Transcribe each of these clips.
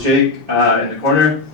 is Jake in the corner,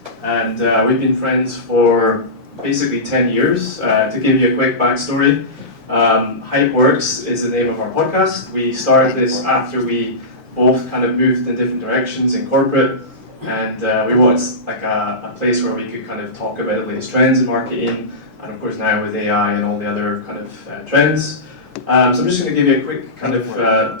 and we've been friends for basically 10 years. To give you a quick backstory, HYPEWORKS is the name of our podcast. We started this after we both kind of moved in different directions in corporate, and we wanted like a place where we could kind of talk about the latest trends in marketing, and of course now with AI and all the other kind of trends. So I'm just going to give you a quick kind of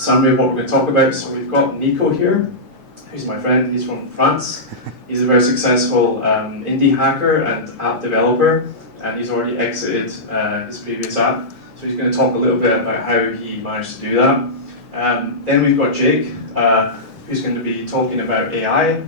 summary of what we're going to talk about. So we've got Nico here. He's my friend. He's from France. He's a very successful indie hacker and app developer, and he's already exited his previous app. So he's going to talk a little bit about how he managed to do that. Then we've got Jake, who's going to be talking about AI.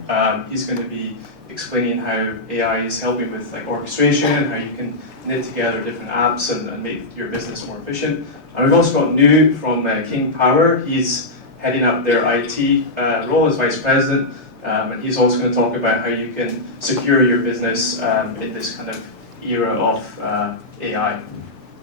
He's going to be explaining how AI is helping with like orchestration and how you can knit together different apps and make your business more efficient. And we've also got New from King Power. He's heading up their IT role as vice president, and he's also going to talk about how you can secure your business in this kind of era of AI.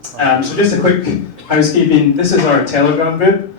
So just a quick housekeeping. This is our Telegram group,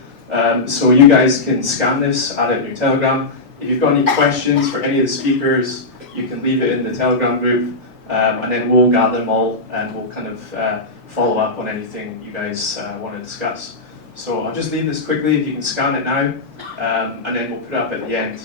so you guys can scan this, add it in your Telegram. If you've got any questions for any of the speakers, you can leave it in the Telegram group, and then we'll gather them all and we'll kind of follow up on anything you guys want to discuss. So I'll just leave this quickly, if you can scan it now, and then we'll put it up at the end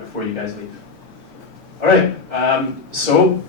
before you guys leave. All right, so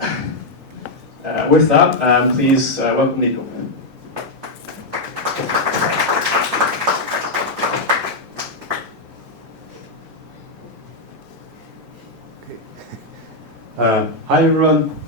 with that, please welcome Nico. Hi everyone,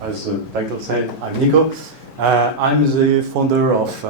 as the title said, I'm Nico. I'm the founder of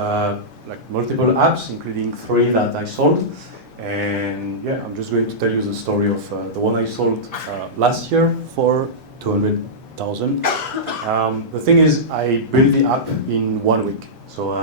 like multiple apps, including 3 that I sold. And yeah, I'm just going to tell you the story of the one I sold last year for 200,000. The thing is, I built the app in 1 week. So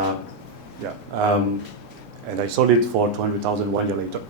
yeah, and I sold it for 200,000 1 year later.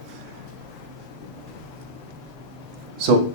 So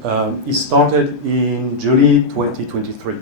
it started in July 2023.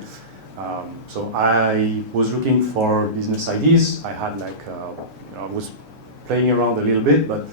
So I was looking for business ideas. I had like, I was playing around a little bit, but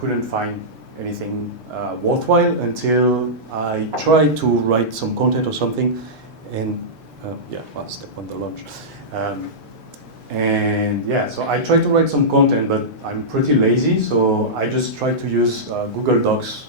couldn't find anything worthwhile until I tried to write some content or something. And yeah, one step on the launch. And yeah, so I tried to write some content, but I'm pretty lazy, so I just tried to use Google Docs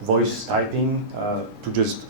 voice typing to just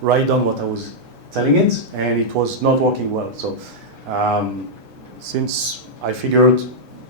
write down what I was telling it, and it was not working well. So since I figured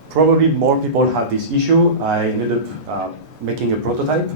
probably more people have this issue, I ended up making a prototype,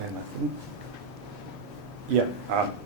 and I think, yeah,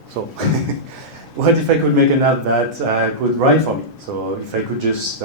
so what if I could make an app that could write for me? So if I could just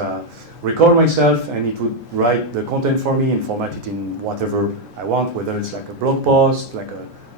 record myself and it would write the content for me and format it in whatever I want, whether it's like a blog post, like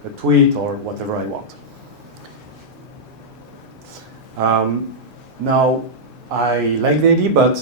a tweet, or whatever I want. Now, I like the idea, but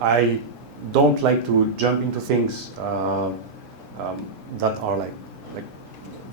I don't like to jump into things that are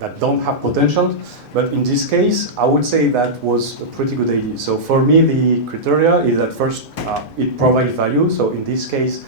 that don't have potential. But in this case, I would say that was a pretty good idea. So for me, the criteria is that first, it provides value. So in this case,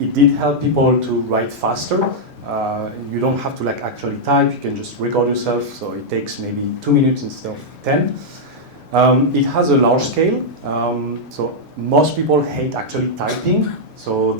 it did help people to write faster. You don't have to like actually type, you can just record yourself. So it takes maybe 2 minutes instead of 10. It has a large scale. So most people hate actually typing. So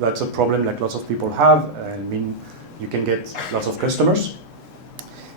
that's a problem like lots of people have. I mean, you can get lots of customers.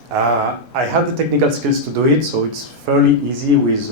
I have the technical skills to do it, so it's fairly easy with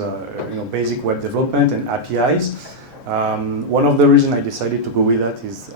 basic web development and APIs. One of the reasons I decided to go with that is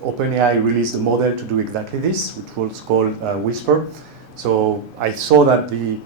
OpenAI released a model to do exactly this, which was called Whisper. So I saw that the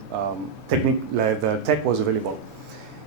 tech was available.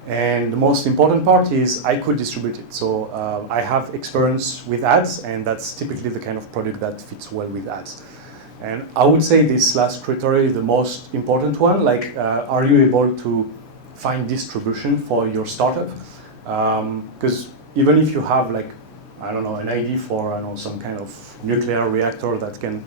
And the most important part is I could distribute it. So I have experience with ads, and that's typically the kind of product that fits well with ads. And I would say this last criteria is the most important one. Like, are you able to find distribution for your startup? Because even if you have like, I don't know, an idea for some kind of nuclear reactor that can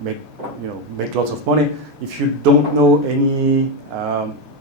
make lots of money, if you don't know any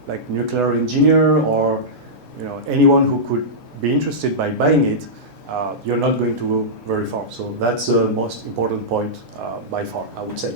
like nuclear engineer or anyone who could be interested by buying it, you're not going to go very far. So that's the most important point by far, I would say.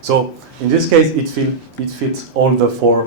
So in this case, it fits all the four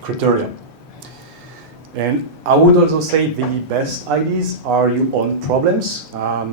criteria. And I would also say the best ideas are your own problems,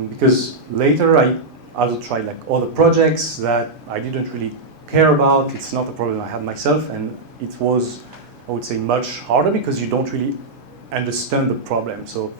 because later I also tried like other projects that I didn't really care about. It's not a problem I had myself, and it was, I would say, much harder because you don't really understand the problem. So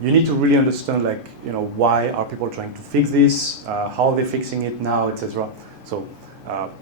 you need to really understand, like, you know, why are people trying to fix this, how are they fixing it now, etc. So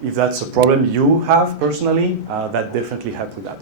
if that's a problem you have personally, that definitely helps with that.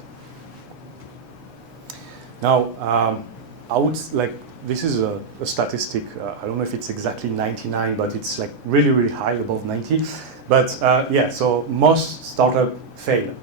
Now, I would like, this is a statistic, I don't know if it's exactly 99, but it's like really, really high, above 90. But yeah, so most startups fail.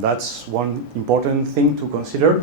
That's one important thing to consider.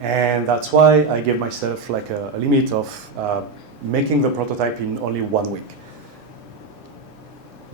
And that's why I gave myself like a limit of making the prototype in only 1 week.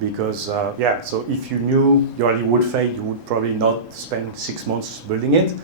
Because yeah, so if you knew you already would fail, you would probably not spend 6 months building it.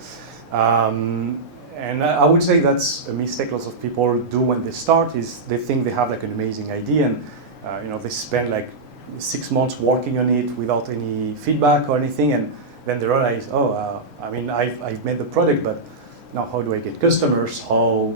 And I would say that's a mistake lots of people do when they start, is they think they have like an amazing idea, and you know, they spend like 6 months working on it without any feedback or anything, and then they realize, oh, I mean, I've made the product, but now how do I get customers? How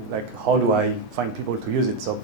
do I find people to use it? So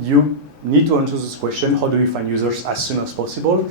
you need to answer this question: how do we find users as soon as possible?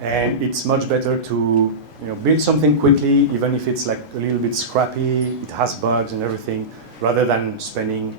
And it's much better to, you know, build something quickly, even if it's like a little bit scrappy, it has bugs and everything, rather than spending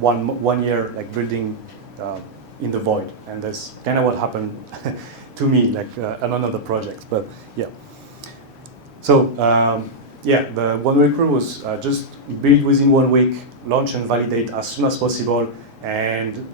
one year like building in the void. And that's kind of what happened to me, like on another project. But yeah. So yeah, the 1 week rule was just build within 1 week, launch and validate as soon as possible, and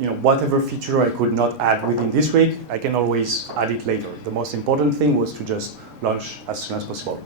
you know, whatever feature I could not add within this week, I can always add it later. The most important thing was to just launch as soon as possible.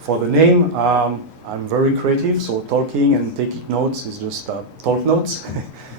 For the name, I'm very creative, so talking and taking notes is just talk notes.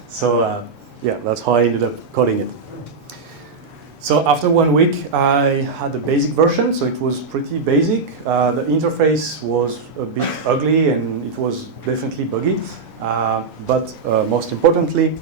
So yeah, that's how I ended up coding it. So after 1 week, I had a basic version, so it was pretty basic. The interface was a bit ugly and it was definitely buggy. But most importantly,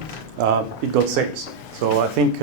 it got sales. So I think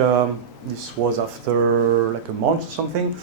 this was after like a month or something.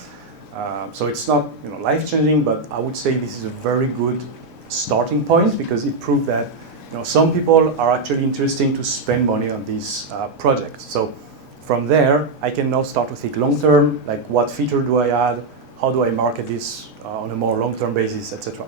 So it's not, you know, life-changing, but I would say this is a very good starting point, because it proved that, you know, some people are actually interested to spend money on this project. So from there, I can now start to think long-term, like what feature do I add, how do I market this on a more long-term basis, etc.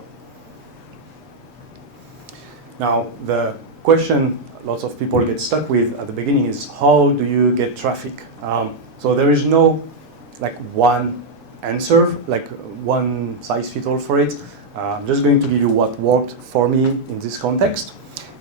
Now, the question lots of people get stuck with at the beginning is, how do you get traffic? So there is no like one answer, like one size fits all for it. I'm just going to give you what worked for me in this context.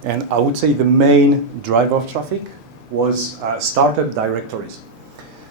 And I would say the main driver of traffic was startup directories.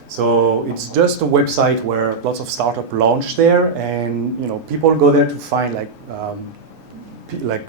So it's just a website where lots of startups launch there, and you know, people go there to find like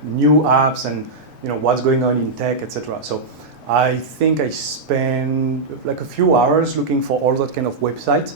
new apps and, you know, what's going on in tech, etc. So I think I spent like a few hours looking for all that kind of websites.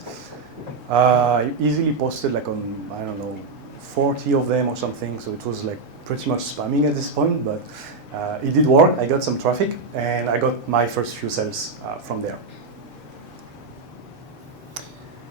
I easily posted like on, I don't know, 40 of them or something. So it was like pretty much spamming at this point, but it did work. I got some traffic and I got my first few sales from there.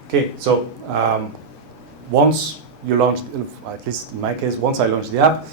Okay, so once you launch, at least in my case, once I launched the app,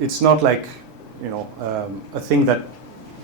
it's not like, you know, a thing that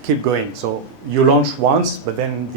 keep going. So you launch once, but then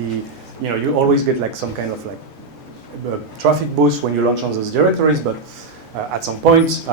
you know, you always get like some kind of like traffic boost when you launch on those directories, but at some point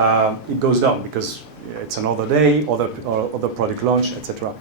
it goes down because it's another day, other product launch, etc.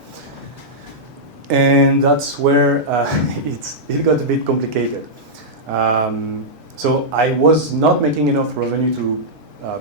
And that's where it got a bit complicated. So I was not making enough revenue to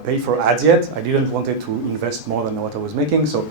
pay for ads yet. I didn't want to invest more than what I was making. So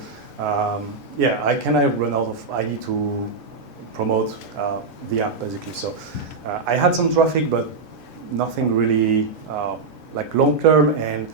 yeah, I kind of run out of ID to promote the app basically. So I had some traffic, but nothing really like long term. And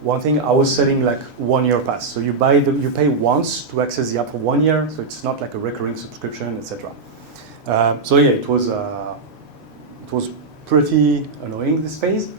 one thing, I was selling like 1 year pass. So you pay once to access the app for 1 year. So it's not like a recurring subscription, etc. So yeah, it was pretty annoying this phase.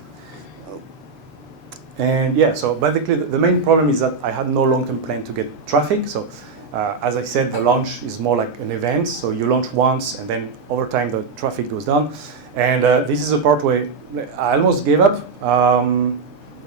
And yeah, so basically the main problem is that I had no long-term plan to get traffic. So As I said, the launch is more like an event, so you launch once and then over time the traffic goes down. And this is a part where I almost gave up,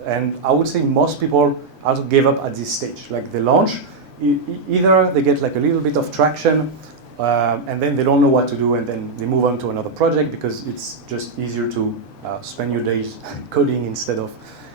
and I would say most people also gave up at this stage. Like they launch, either they get like a little bit of traction, and then they don't know what to do, and then they move on to another project because it's just easier to spend your days coding instead of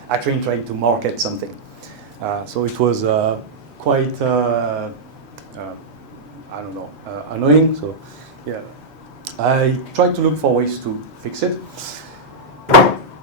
actually trying to market something. So it was quite, I don't know, annoying. So yeah, I tried to look for ways to fix it.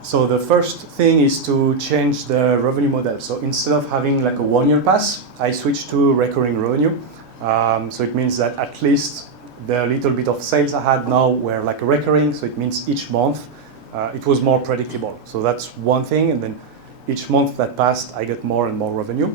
So the first thing is to change the revenue model. So instead of having like a 1-year pass, I switched to recurring revenue. So it means that at least the little bit of sales I had now were like recurring. So it means each month it was more predictable. So that's one thing. And then each month that passed, I got more and more revenue.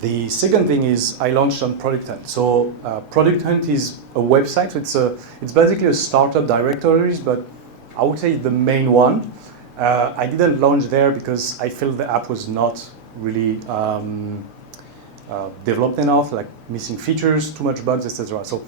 The second thing is I launched on Product Hunt. So Product Hunt is a website. It's basically a startup directory, but I would say the main one. I didn't launch there because I felt the app was not really developed enough, like missing features, too much bugs, etc. So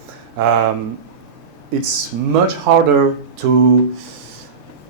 it's much harder to,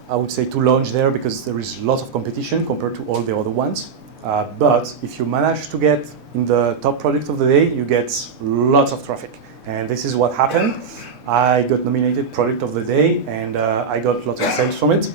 I would say, to launch there because there is lots of competition compared to all the other ones. But if you manage to get in the top product of the day, you get lots of traffic. And this is what happened. I got nominated product of the day, and I got lots of sales from it.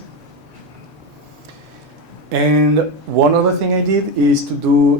And one other thing I did is to do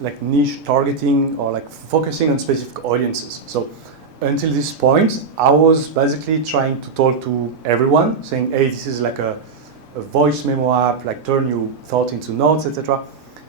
like niche targeting or like focusing on specific audiences. So until this point, I was basically trying to talk to everyone, saying, hey, this is like a voice memo app, like turn your thought into notes, etc.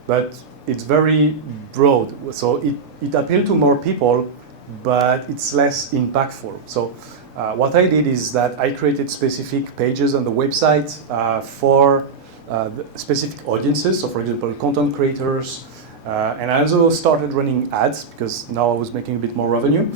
But it's very broad, so it appealed to more people, but it's less impactful. So what I did is that I created specific pages on the website for specific audiences. So for example, content creators, and I also started running ads because now I was making a bit more revenue,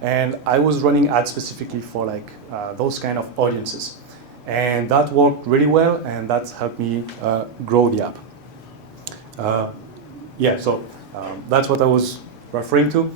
and I was running ads specifically for like those kind of audiences. And that worked really well, and that helped me grow the app. So that's what I was referring to.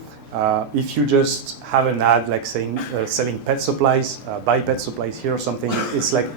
If you just have an ad like saying selling pet supplies, buy pet supplies here or something, it's like,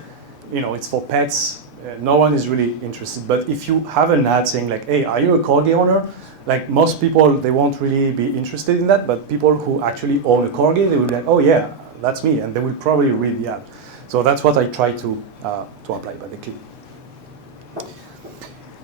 it's for pets. No one is really interested. But if you have an ad saying like, hey, are you a corgi owner? Like most people, they won't really be interested in that. But people who actually own a corgi, they will be like, oh yeah, that's me, and they will probably read the ad. So that's what I try to apply basically.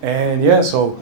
And yeah, so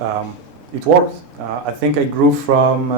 it worked. I think I grew from,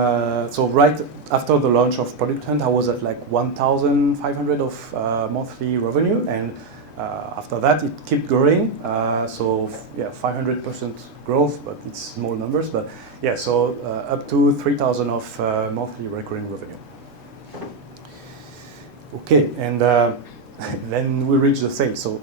so right after the launch of Product Hunt, I was at like 1,500 of monthly revenue. And after that, it kept growing. So yeah, 500% growth, but it's small numbers. But yeah, so up to 3,000 of monthly recurring revenue. Okay, and then we reach the sales. So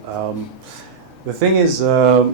the thing is, I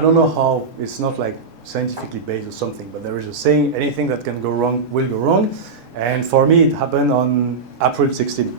don't know how, it's not like scientifically based or something, but there is a saying, anything that can go wrong will go wrong. And for me, it happened on April 16.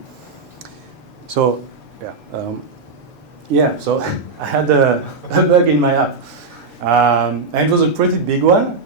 So, so I had a bug in my app. And it was a pretty big one.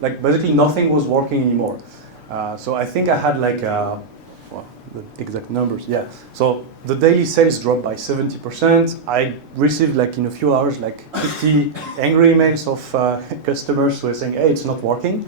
Like basically nothing was working anymore. So I think I had like the exact numbers, yeah. So the daily sales dropped by 70%. I received like in a few hours like 50 angry emails of customers who were saying, hey, it's not working.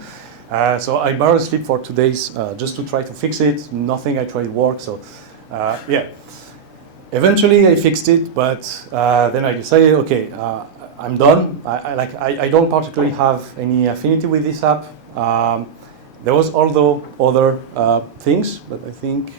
So I borrowed sleep for 2 days just to try to fix it. Nothing I tried worked, so Eventually I fixed it, but then I decided, okay, I'm done. I don't particularly have any affinity with this app. There was although other things, but I think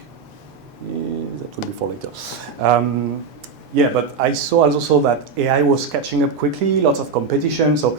that will be for later. But I also saw that AI was catching up quickly, lots of competition, so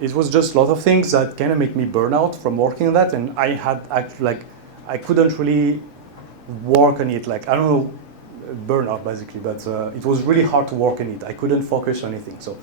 it was just a lot of things that kind of make me burn out from working on that, and I couldn't really work on it, I don't know, burnout basically, but it was really hard to work on it. I couldn't focus on anything, so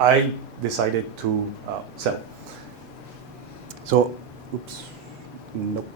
I decided to sell. So, nope.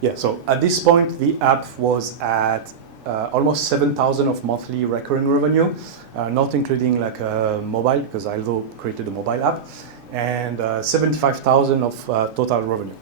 Yeah, so at this point, the app was at almost 7,000 of monthly recurring revenue, not including like mobile, because I also created a mobile app, and 75,000 of total revenue.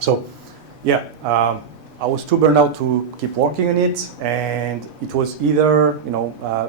So, yeah, I was too burned out to keep working on it, and it was either,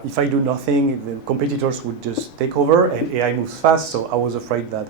if I do nothing, the competitors would just take over, and AI moves fast, so I was afraid that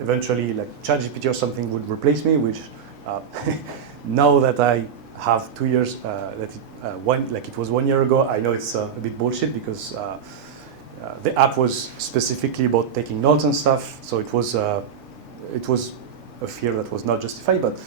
eventually, like ChatGPT or something would replace me, which now that I have 2 years, it was 1 year ago, I know it's a bit bullshit because the app was specifically about taking notes and stuff, so it was a fear that was not justified, but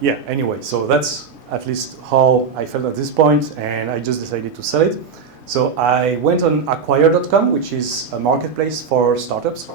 yeah, anyway, so that's at least how I felt at this point, and I just decided to sell it. So I went on acquire.com, which is a marketplace for startups.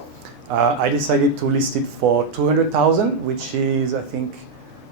I decided to list it for 200,000, which is, I think,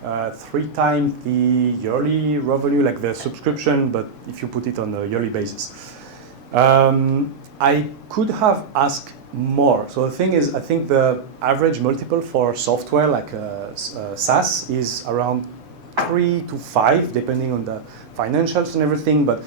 3 times the yearly revenue, like the subscription, but if you put it on a yearly basis. I could have asked more. So the thing is, I think the average multiple for software like SaaS is around 3 to 5, depending on the financials and everything. But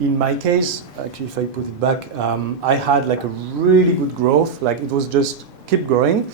in my case, actually, if I put it back, I had like a really good growth. Like it was just keep growing,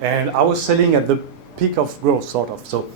and I was selling at the peak of growth, sort of. So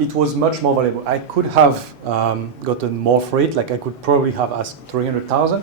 it was much more valuable. I could have gotten more for it. Like I could probably have asked 300,000,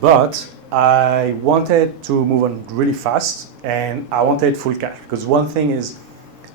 but I wanted to move on really fast, and I wanted full cash, because one thing is,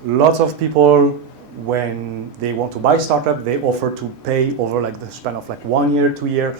lots of people, when they want to buy startup, they offer to pay over like the span of like 1 year, 2 year,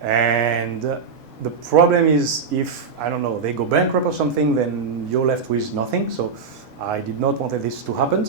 and the problem is if, I don't know, they go bankrupt or something, then you're left with nothing. So I did not want this to happen,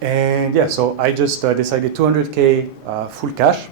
and yeah, so I just decided 200K full cash,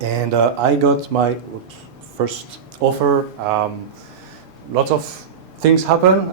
and I got my first offer. Lots of things happen,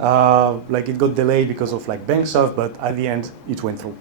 like it got delayed because of like bank stuff, but at the end it went through.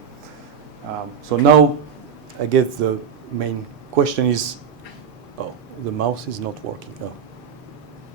So now I guess the main question is, oh, the mouse is not working. Oh,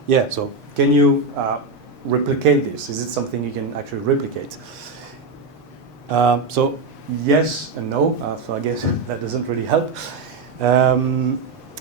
yeah. So can you replicate this? Is it something you can actually replicate? So yes and no. So I guess that doesn't really help.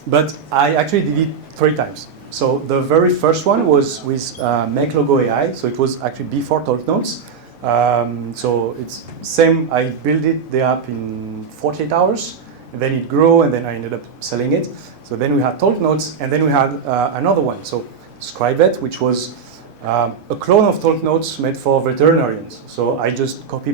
But I actually did it 3 times. So the very first one was with Make Logo AI. So it was actually before Talk Notes. So it's same. I built the app in 48 hours, and then it grew, and then I ended up selling it. So then we had Talk Notes, and then we had another one. So Scribet, which was a clone of Talk Notes made for veterinarians. So I just copy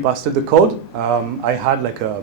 pasted the code. I had like a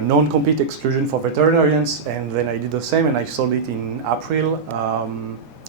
non-compete exclusion for veterinarians, and then I did the same, and I sold it in April,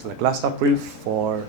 like last April, for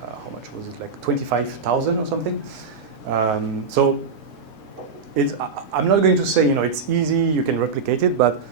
how much was it, like 25,000 or something. So it's, I'm not going to say it's easy, you can replicate it, but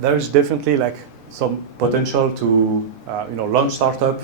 there is definitely like some potential to launch startup,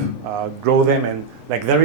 grow them, and like there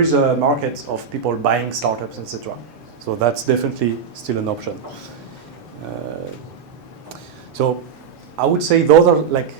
is a market of people buying startups, etc. So that's definitely still an option. So I would say those are like,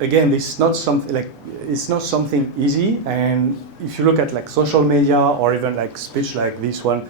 again, it's not something easy. And if you look at like social media or even like speech like this one,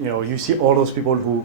you see all those people who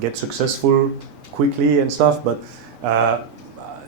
get successful quickly and stuff, but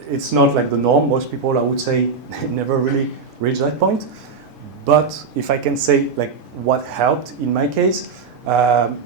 it's not like the norm. Most people, I would say, never really reach that point. But if I can say like what helped in my case,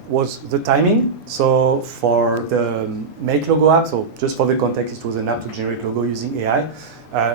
was the timing. So for the Make Logo app, so just for the context, it was an app to generate logo using AI.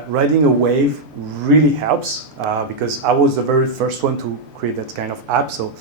Riding a wave really helps because I was the very first one to create that kind of app. So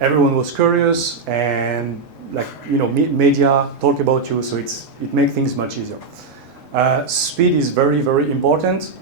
everyone was curious, and like media talk about you, so it makes things much easier. Speed is very, very important.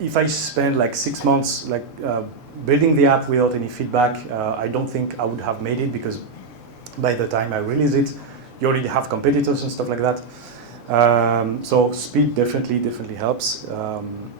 If I spend like 6 months building the app without any feedback, I don't think I would have made it, because by the time I release it, you already have competitors and stuff like that. So speed definitely helps.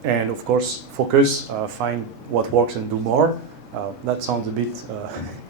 And of course, focus, find what works and do more. That sounds a bit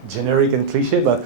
generic and cliche, but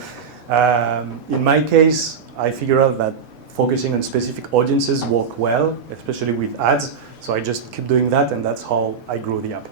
in my case, I figured out that focusing on specific audiences work well, especially with ads. So I just keep doing that, and that's how I grew the app.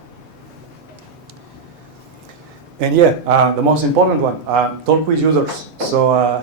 And yeah, the most important one, talk with users. So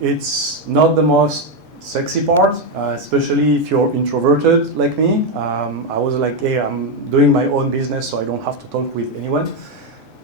it's not the most sexy part, especially if you're introverted like me. I was like, hey, I'm doing my own business, so I don't have to talk with anyone.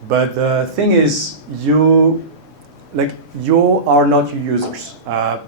But the thing is, you are not your users.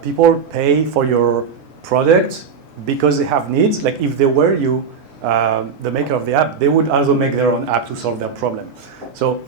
People pay for your product because they have needs. Like if they were you, the maker of the app, they would also make their own app to solve their problem. So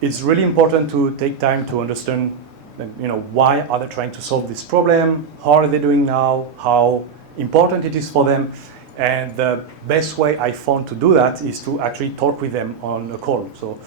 it's really important to take time to understand, why are they trying to solve this problem? How are they doing now? How important it is for them? And the best way I found to do that is to actually talk with them on a call. So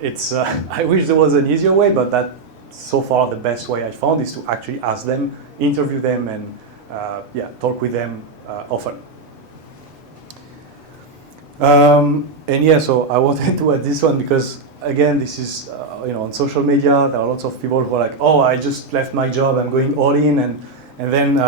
it's I wish there was an easier way, but that so far the best way I found is to actually ask them, interview them, and talk with them often. And yeah, so I wanted to add this one because again, this is on social media. There are lots of people who are like, "Oh, I just left my job. I'm going all in," and then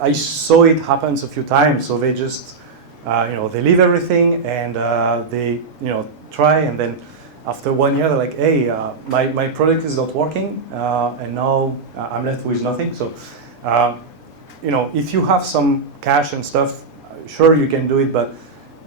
I saw it happens a few times. So they just they leave everything and they try, and then after 1 year they're like, "Hey, my product is not working, and now I'm left with nothing." So if you have some cash and stuff, sure you can do it, but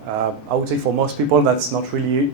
I would say for most people that's not really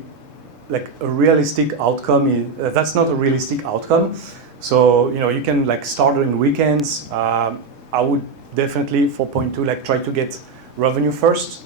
like a realistic outcome. That's not a realistic outcome. So you can like start during weekends. I would definitely 4.2 like try to get revenue first.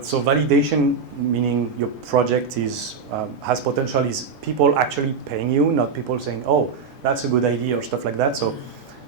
So validation, meaning your project has potential, is people actually paying you, not people saying, "Oh, that's a good idea" or stuff like that. So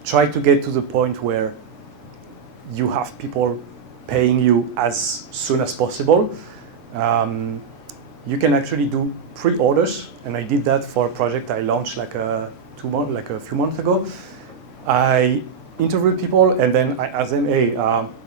try to get to the point where you have people paying you as soon as possible. You can actually do pre-orders, and I did that for a project I launched like a few months ago. I interviewed people and then I asked them, "Hey,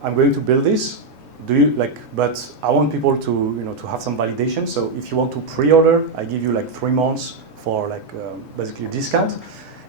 I'm going to build this. Do you like? But I want people to to have some validation. So if you want to pre-order, I give you like 3 months for like basically a discount."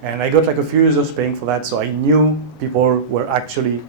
And I got like a few users paying for that, so I knew people were actually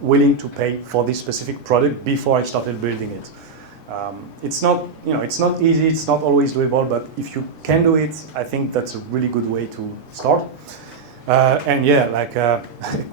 willing to pay for this specific product before I started building it. It's not it's not easy, it's not always doable, but if you can do it, I think that's a really good way to start. And yeah, like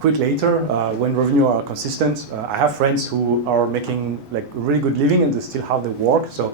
quick later, when revenue are consistent, I have friends who are making like really good living and they still have their work. So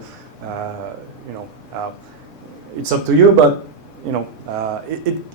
it's up to you, but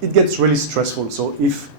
it gets really stressful. So if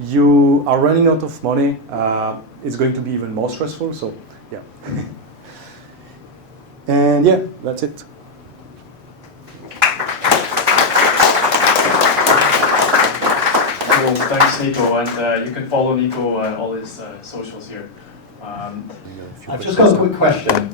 you are running out of money, it's going to be even more stressful. So yeah. And yeah, that's it. Well, thanks, Nico, and you can follow Nico all his socials here. I've just got a quick question.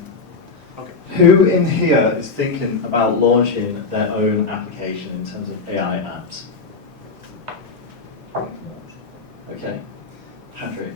Okay. Who in here is thinking about launching their own application in terms of AI apps? Okay, Patrick.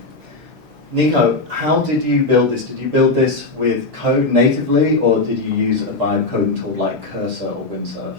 Nico, how did you build this? Did you build this with code natively, or did you use a vibe coding tool like Cursor or Windsurf?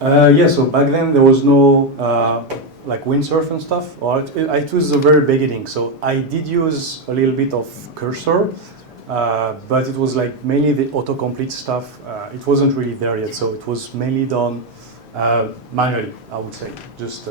Yeah, so back then there was no like Windsurf and stuff, or it was the very beginning. So I did use a little bit of Cursor, but it was like mainly the autocomplete stuff. It wasn't really there yet, so it was mainly done manually, I would say. Just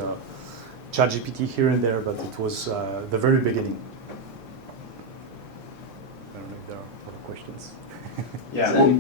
ChatGPT here and there, but it was the very beginning. I don't know if there are other questions. Yeah,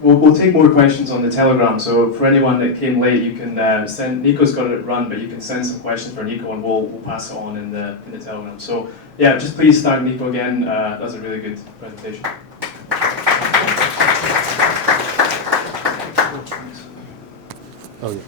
we'll take more questions on the Telegram. So for anyone that came late, you can send. Nico's got it run, but you can send some questions for Nico, and we'll pass it on in the Telegram. So yeah, just please thank Nico again. That was a really good presentation. Oh yeah.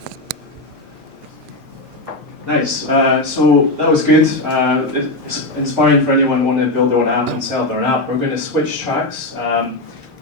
Nice. So that was good. It's inspiring for anyone wanting to build their own app and sell their own app. We're going to switch tracks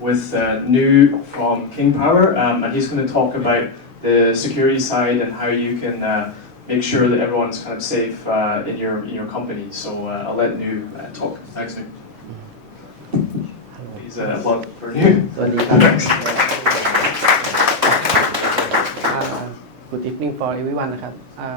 with Nu from King Power, and he's going to talk about the security side and how you can make sure that everyone's kind of safe in your company. So I'll let Nu talk. Thanks, Nu. He's a plug for Nu. Good evening for everyone.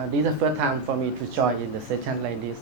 This is the first time for me to join in the session like this.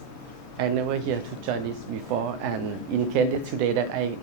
I never here to join this before, and in case today that I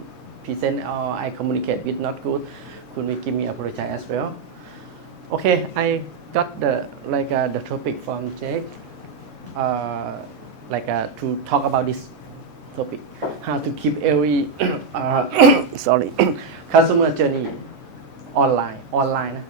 present or I communicate with not good, could we give me apologize as well? Okay, I got the topic from Jake. to talk about this topic, how to keep every sorry customer journey online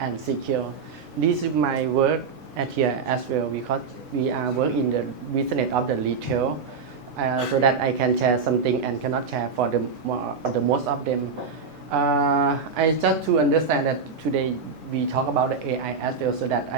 and secure. This is my work at here as well, because we are work in the business of the retail, so that I can share something and cannot share for the most of them. I just to understand that today we talk about the AI as well, so that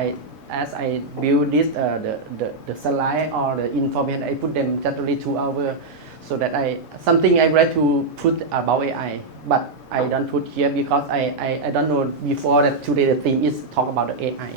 as I build this the slide or the information, I put them generally 2 hours, so that something I read to put about AI, but I don't put here because I don't know before that today the theme is talk about the AI.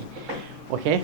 Okay,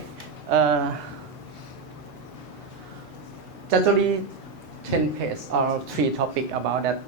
generally 10 pages or 3 topic about that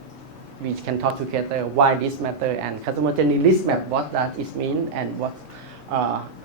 we can talk together why this matter, and customer journey list map, what that is mean, and what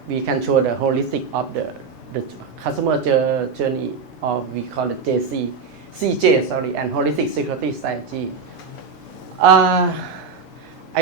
we can show the holistic of the customer journey, or we call it CJ, sorry, and holistic security strategy. I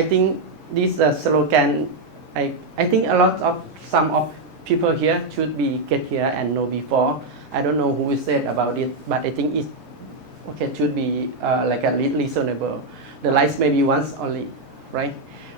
think this slogan, I think a lot of some of people here should be get here and know before. I don't know who said about it, but I think it should be like at least reasonable. The lights may be once only, right?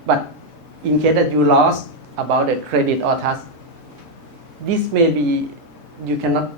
But in case that you lost about the credit or task, this may be you cannot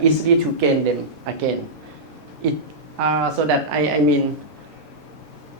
easily to gain them again. So that I mean,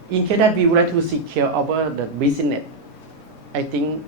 in case that we would like to secure our the business, I think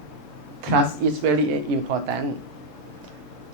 trust is very important.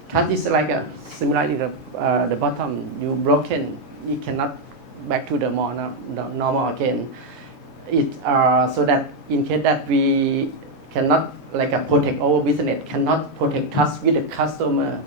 Trust is like similar in the bottom. You broken, you cannot back to the normal again. So that in case that we cannot protect our business, cannot protect trust with the customer,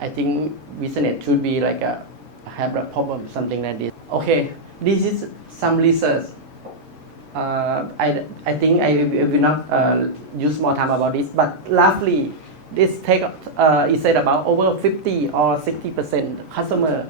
I think business should be have a problem, something like this. Okay, this is some research. I think I will not use more time about this, but lastly, this is said about over 50 or 60% customer,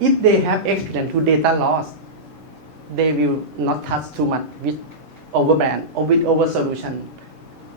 if they have experience to data loss, they will not touch too much with over brand or with over solution.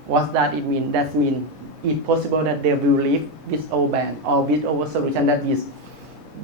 What that it mean? That mean it's possible that they will leave with over brand or with over solution, that is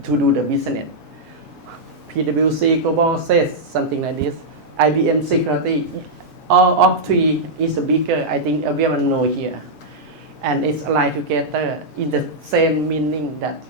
to do the business. PwC Global says something like this. IBM security, all of 3 is bigger. I think everyone know here, and it's aligned together in the same meaning that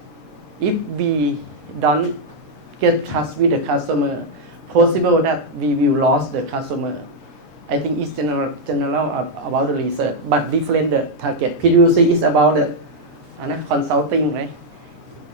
if we don't get trust with the customer, possible that we will lose the customer. I think it's general about the research, but different the target. PwC is about the consulting, right?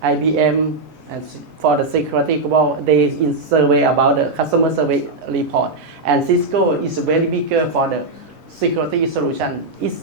IBM and for the security global, they in survey about the customer survey report, and Cisco is very bigger for the security solution. It's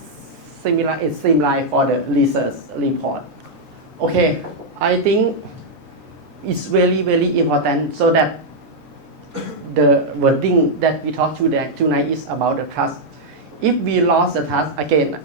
similar for the research report. Okay, I think it's very important, so that the wording that we talk to tonight is about the trust. If we lost the trust again,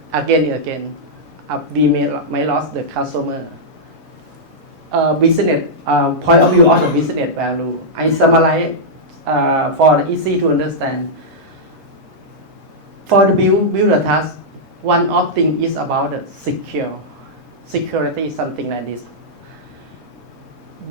we may lose the customer. Business point of view of the business value. I summarize for easy to understand. For the build the task, one of thing is about the security, something like this.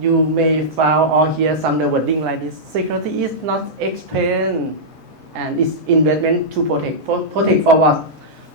You may find or hear some the wording like this. Security is not expense, and it's investment to protect. Protect for what?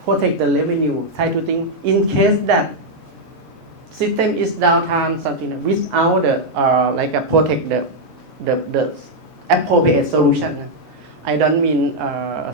Protect the revenue. Try to think in case that system is downtime, something without the protect the appropriate solution. I don't mean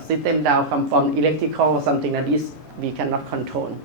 system down come from electrical or something like this we cannot control.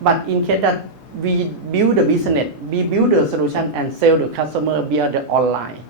But in case that we build the business, we build the solution and sell the customer via the online,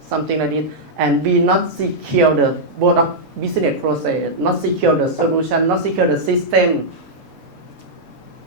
something like this, and we not secure the both of business process, not secure the solution, not secure the system.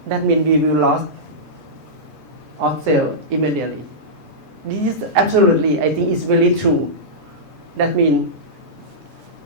That means we will lose or sell immediately. This is absolutely, I think it's very true. That means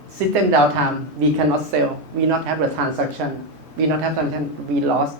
system downtime, we cannot sell, we not have the transaction, we not have transaction, we lost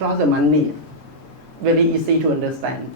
the money. Very easy to understand.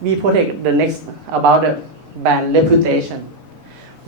We protect the next about the brand reputation.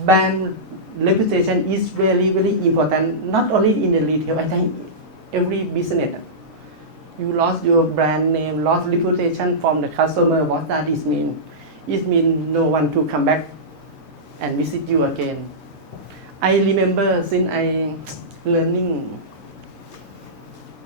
Brand reputation is very important, not only in the retail, I think every business. You lost your brand name, lost reputation from the customer. What that is mean? It mean no one to come back and visit you again. I remember since I learning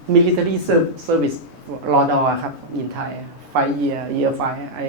military service รอดอครับ in Thai 5 year 5 I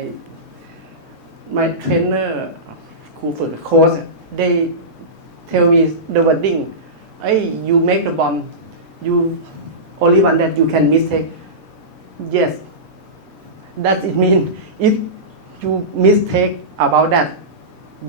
my trainer ครูฝึก coach they tell me the wording hey you make the bomb you only one that you can mistake yes that it mean if you mistake about that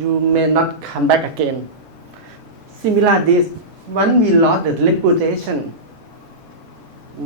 you may not come back again similar this when we lost the reputation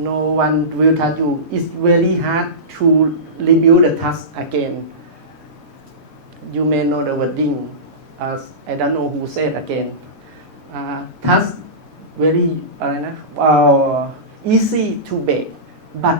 no one will touch you it's very hard to rebuild the trust again you may know the wording I don't know who said again trust very อะไรนะ easy to break but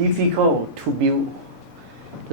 difficult to build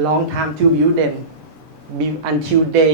long time to build them build until they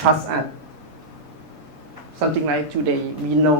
trust us something like today we know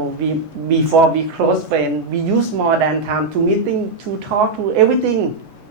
before we close friend we use more than time to meeting to talk to everything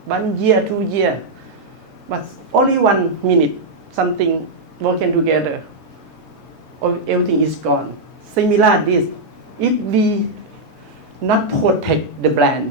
1 year 2 year but only 1 minute something working together everything is gone similar this if we not protect the brand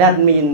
that mean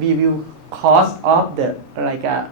we will cost of the like a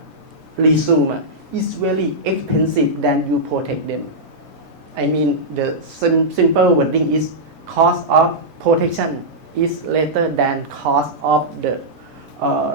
resume is very expensive than you protect them I mean the simple wording is cost of protection is later than cost of the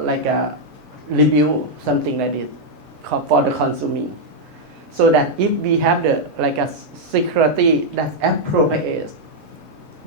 like a review something like this for the consuming so that if we have the like a security that's appropriate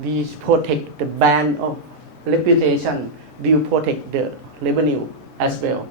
we protect the brand of reputation we protect the revenue as well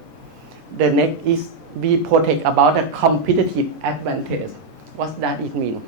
the next is we protect about the competitive advantage what that it mean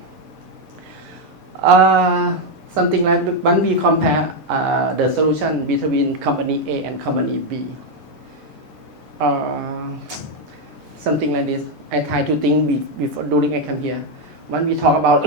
something like when we compare the solution between company A and company B something like this I try to think before during I come here when we talk about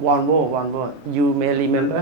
Volvo you may remember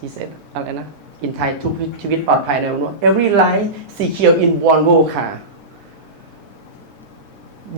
he said อะไรนะ in Thai ทุกชีวิตปลอดภัยในวัน every life secure in Volvo car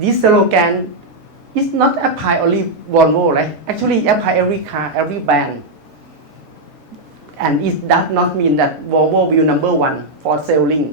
this slogan is not apply only Volvo right actually apply every car every brand and it does not mean that Volvo will number 1 for selling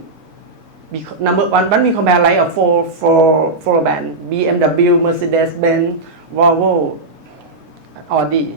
because number 1 when we compare like a four brand BMW Mercedes Benz Volvo Audi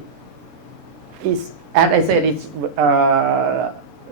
is as I said it's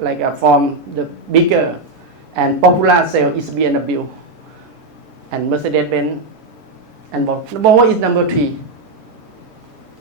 like a from the bigger and popular sale is BMW and Mercedes Benz and Volvo is number 3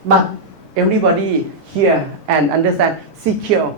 but everybody here and understand secure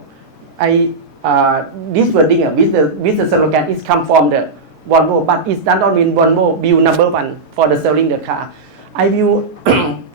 this wording with the slogan is come from the Volvo but it does not mean Volvo will number 1 for the selling the car I will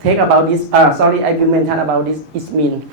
take about this sorry I will mention about this it mean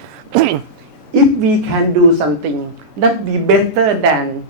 if we can do something that be better than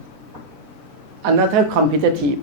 another competitive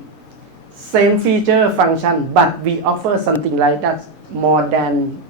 same feature function but we offer something like that more than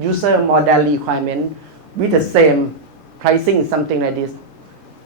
user more than requirement with the same pricing something like this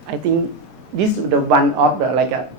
I think this is the one of the like a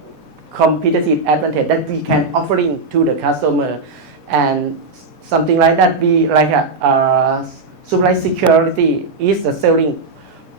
competitive advantage that we can offering to the customer and something like that we like a supply security is the selling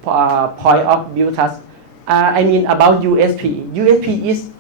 point of build trust I mean about USP is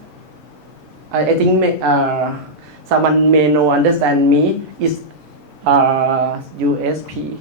I think someone may know understand me is USP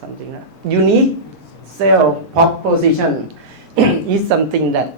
something like unique sell proposition is something that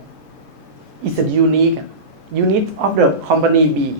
is a unique of the company B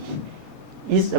is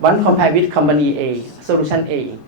one compare with company A solution A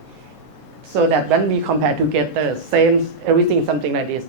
so that when we compare together same everything something like this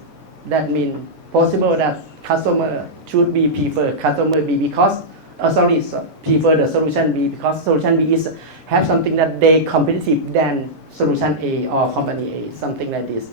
that mean possible that customer should be prefer customer B because prefer the solution B because solution B is have something that they competitive than solution A or company A something like this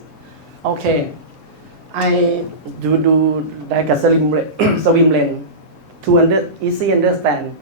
okay I do like a swim lane to easy understand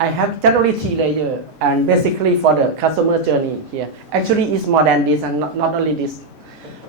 I have generally 3 layers and basically for the customer journey here actually is more than this and not only this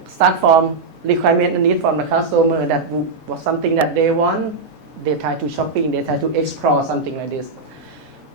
start from requirement and need from the customer that was something that they want. They try to shopping, they try to explore something like this,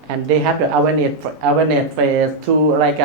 and they have the awareness phase to like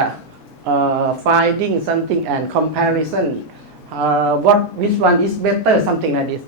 finding something and comparison. Which one is better, something like this,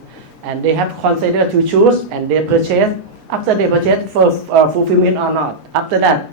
and they have consider to choose and they purchase. After they purchase for fulfillment or not, after that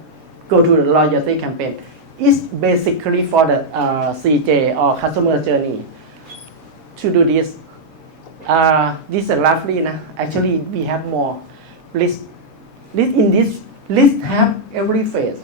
go to the loyalty campaign. It's basically for the CJ or customer journey to do this. This is roughly actually we have more list. In this list have every phase,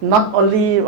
not only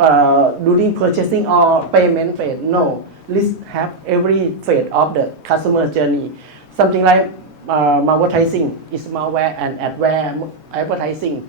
during purchasing or payment phase. No, list have every phase of the customer journey. Something like advertising is malware and adware advertising.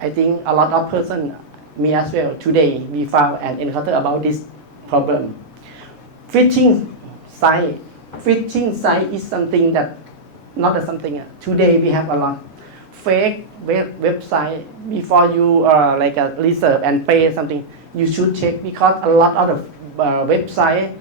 I think a lot of person, me as well, today we found and encounter about this problem. Phishing site is something that not a something. Today we have a lot fake website. Before you reserve and pay something, you should check, because a lot of the website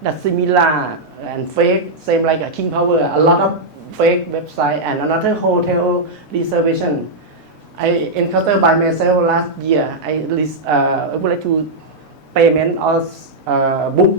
that similar and fake, same like a King Power, a lot of fake website and another hotel reservation. I encountered by myself last year. I would like to payment or book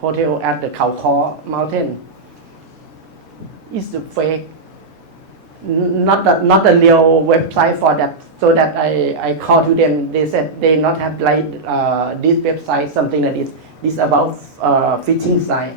hotel at the Khao Kho mountain. It's the fake, not the real website for that. So that I called to them. They said they not have like this website, something like this. This about phishing site.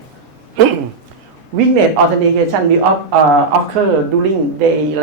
Weakness authentication will occur during they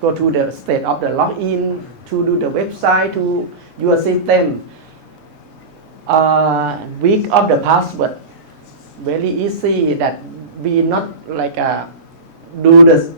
go to the state of the login to do the website to your system. Weak of the password, very easy that we not do the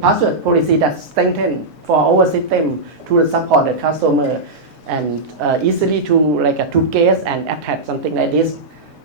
password policy that strengthened for our system to support the customer and easily to guess and attack something like this.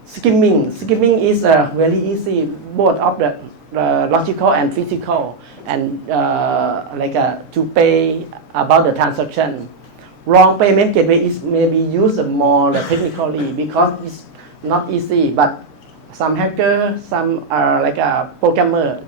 Skimming is very easy, both of the logical and physical, and to pay about the transaction. Wrong payment gateway is maybe used more technically because it's not easy, but some hacker, some programmer,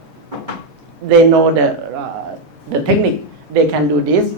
they know the technique, they can do this.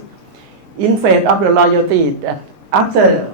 In phase of the loyalty, after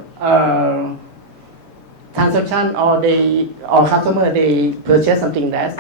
transaction or customer they purchase something that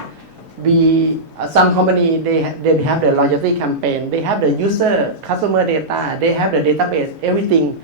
some company they have the loyalty campaign, they have the user customer data, they have the database, everything.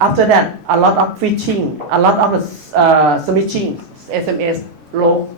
After that, a lot of phishing, a lot of smishing, SMS low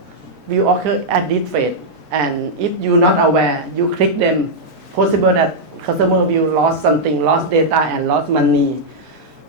will occur at this phase. And if you're not aware, you click them, possible that customer will lost something, lost data and lost money.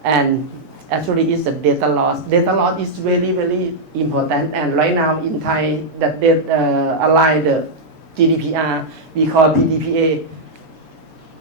And actually it's a data loss. Data loss is very, very important. And right now in Thai, that they align the GDPR, we call PDPA.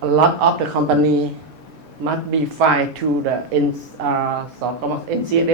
A lot of the company must be filed to the NCA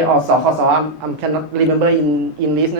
or SOKOSO. I cannot remember in English,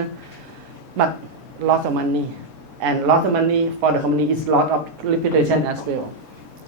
but lots of money. And lots of money for the company is lot of reputation as well.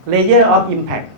Layer of impact.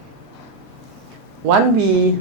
Once we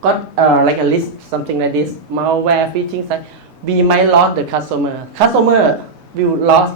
got a list, something like this, malware, phishing site, we might lose the customer. Customer will lose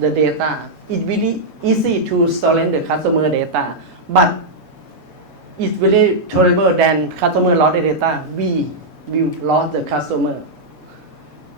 the data. It's really easy to silence the customer data, but it's very terrible than customer lost the data. We will lose the customer.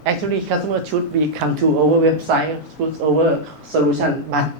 Actually, customer should be come to our website, choose our solution, but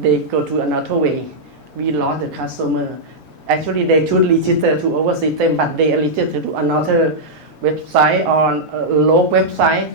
they go to another way. We lost the customer. Actually, they should register to our system, but they register to another website or a low website.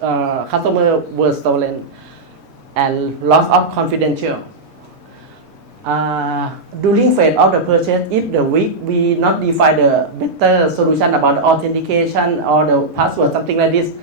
Customer were stolen and loss of confidential. During phase of the purchase, if we not define the better solution about the authentication or the password, something like this,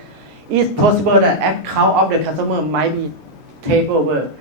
it's possible that account of the customer might be taken over.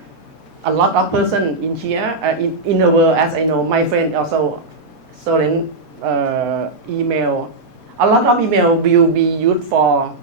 A lot of person in here, in the world, as I know, my friend also stolen email. A lot of email will be used for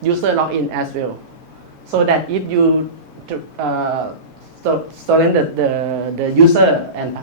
user login as well. So that if you stolen the user and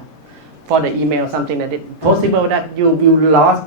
for the email, something like that, possible that you will lose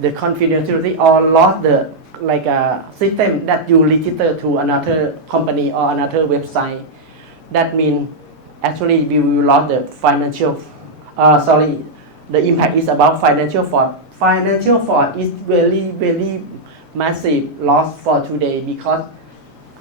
the confidentiality or lost the like a system that you register to another company or another website. That means actually we will lose the financial. The impact is about financial fraud. Financial fraud is very massive loss for today because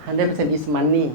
100% is money,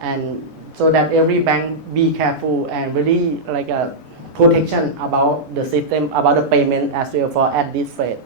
and so that every bank be careful and really like a protection about the system, about the payment as well for at this phase.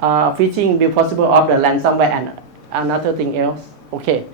Phishing be possible of the ransomware and another thing else. Okay,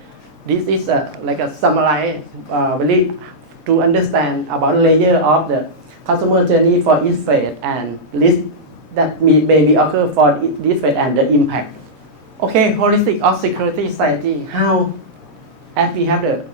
this is like a summary really to understand about layer of the customer journey for each phase and list that may be occur for this phase and the impact. Okay, holistic of security strategy. How, as we have the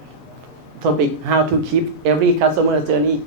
topic, how to keep every customer journey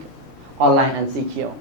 online and secure.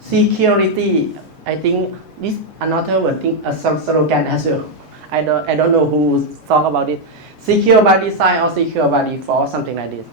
Security, I think this another word thing a slogan as well. I don't know who talk about it. Secure by design or secure by default, something like this.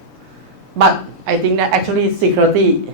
But I think that actually security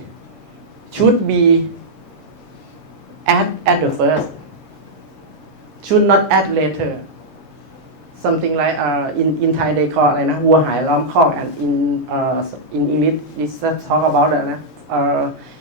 should be at the first, should not add later. Something like in Thai they call อะไรนะวัวหายล้อมคอก and in English is talk about that นะ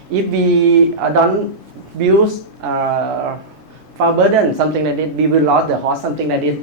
if we don't build for burden something like this, we will lose the horse, something like this.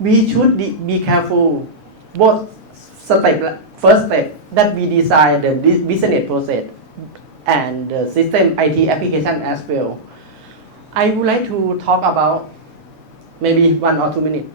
We should be careful both step. First step that we design the business process and the system IT application as well. I would like to talk about maybe 1 or 2 minutes.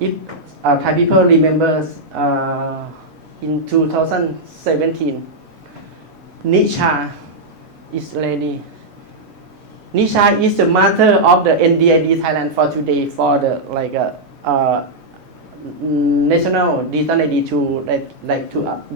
If Thai people remembers in 2017, Nisha is lady. Nisha is the mother of the NDID Thailand for today for the like national digital ID to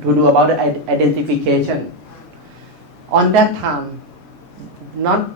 do about the identification. On that time, not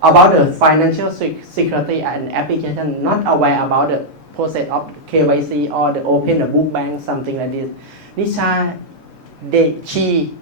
about the financial security and application, not aware about the process of KYC or the open the book bank, something like this. Nisha, she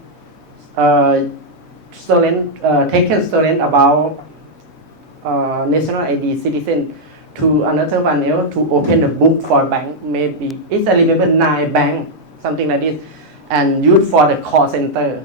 taken student about national ID citizen to another one else to open the book for bank, maybe it's I remember 9 bank, something like this, and used for the call center.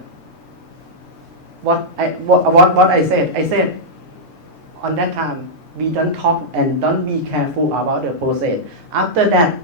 What I said on that time, we don't talk and don't be careful about the process. After that,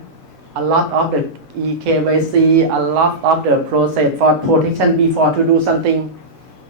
a lot of the KYC, a lot of the process for protection before to do something,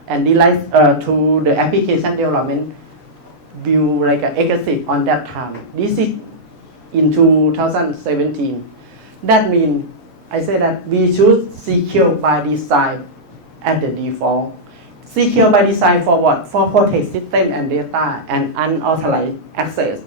and realize to the application development view like an aggressive on that time. This is in 2017. That means I say that we should secure by design at the default. Secure by design for what? For protect system and data and unauthorized access.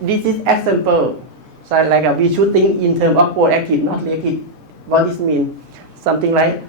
This is example. So like we should think in terms of proactive, not reactive. What this mean? Something like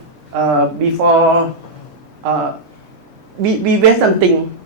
before we wait something.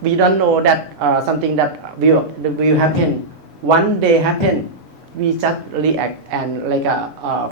We don't know that something that will happen. One day happen, we just react and like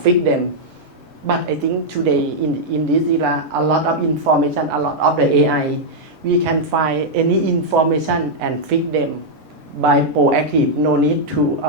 fix them. But I think today in this era, a lot of information, a lot of the AI, we can find any information and fix them by proactive. No need to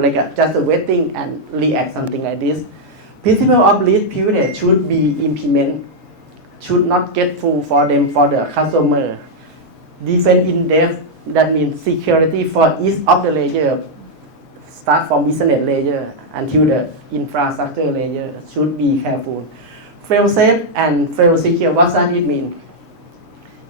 like just waiting and react something like this. Principle of least period should be implemented. Should not get full for them for the customer. Defense in depth, that means security for each of the layer, start from business layer until the infrastructure layer, should be careful. Fail safe and fail secure, what does it mean?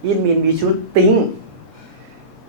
It means we should think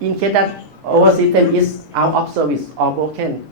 in case that our system is out of service or broken,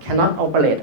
cannot operate.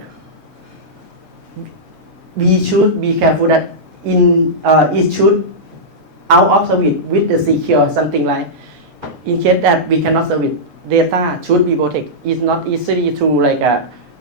We should be careful that it should out of service with the secure, something like in case that we cannot service, data should be protected. It's not easily to like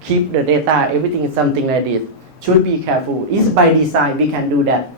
keep the data, everything, something like this. Should be careful. It's by design we can do that.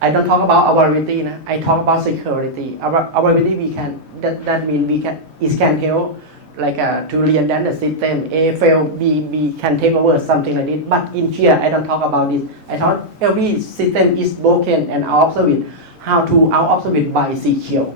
I don't talk about availability, I talk about security. Availability we can, that means it can help like to reinvent the system. A fail, B can take over, something like this. But in here I don't talk about this. I thought every system is broken and out of service. How to out of service by secure.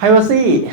Privacy.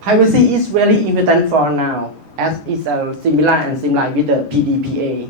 Privacy is very important for now, as it's similar with the PDPA.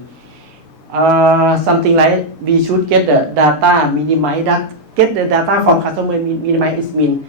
Something like we should get the data minimize that. Get the data from customer minimize mean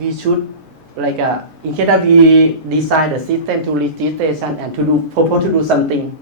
we should in case that we design the system to registration and to propose to do something.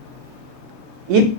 If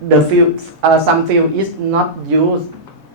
the field some field is not used,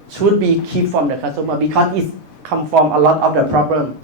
should be keep from the customer because it come from a lot of the problem,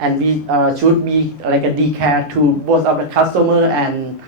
and we should be a decare to both of the customer and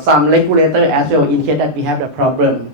some regulator as well in case that we have the problem.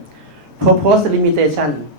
Propose limitation.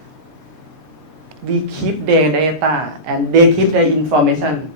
We keep their data and they keep their information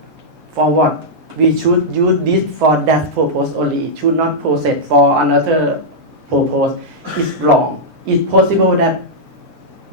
for what? We should use this for that purpose only. Should not process for another purpose. It's wrong. It's possible that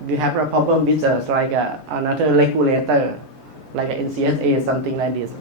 we have a problem with another regulator, like a NCSA, something like this.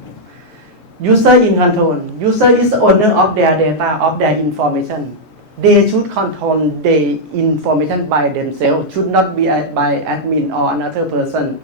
User in control. User is the owner of their data, of their information. They should control the information by themselves. Should not be by admin or another person.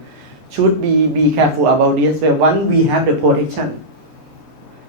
Should be careful about this. Well, one, we have the protection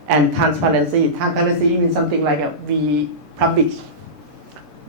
and transparency. Transparency means something we public.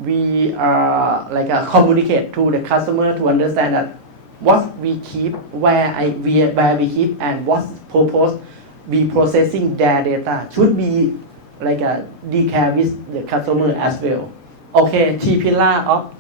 We communicate to the customer to understand that what we keep, where we keep, and what purpose we processing their data should be decare with the customer as well. Okay, three pillar of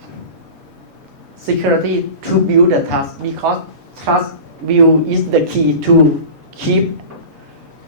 security to build the trust, because trust view is the key to keep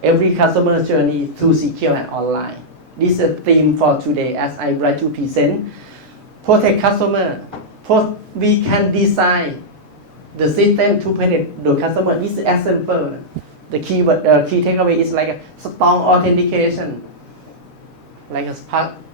every customer journey to secure and online. This is a theme for today as I would like to present. Protect customer. We can design the system to protect the customer. This is example. The key takeaway is a strong authentication.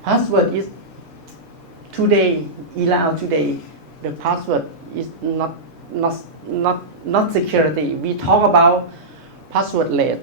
Password is today, today, the password is not security. We talk about passwordless.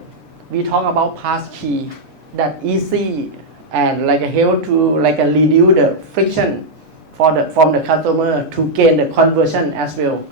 We talk about pass key that easy and help to reduce the friction from the customer to gain the conversion as well.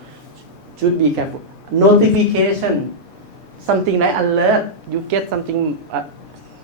Should be careful. Notification, something like alert. You get something.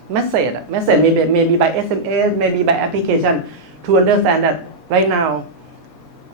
Message maybe by SMS, maybe by application, to understand that right now,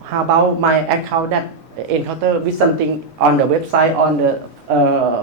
how about my account that encounter with something on the website, on the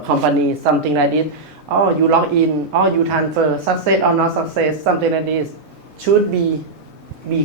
company, something like this. Oh, you log in, or you transfer, success or not success, something like this. Should be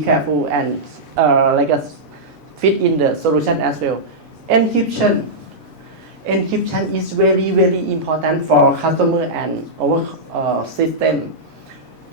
careful and fit in the solution as well. Encryption. Encryption is very, very important for customer and our system.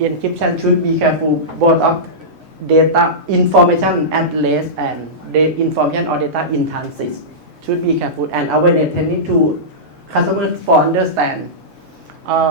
Encryption should be careful both of data information at rest and the information or data in transit. Should be careful and awareness training to customers for understand.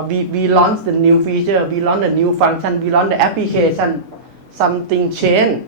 We launched the new feature, we launched the new function, we launched the application. Something change,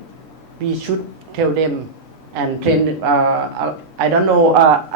we should tell them and train. I don't know.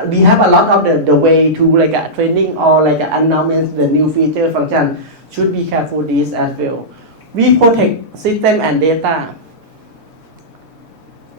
We have a lot of the way to training or announcements the new feature function. Should be careful this as well. We protect system and data.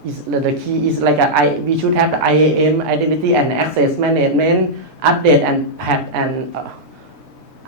The key is we should have the IAM, identity and access management, update and patch and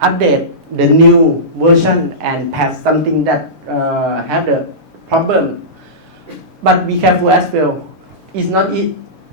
update the new version and patch something that have the problem. But be careful as well. It's not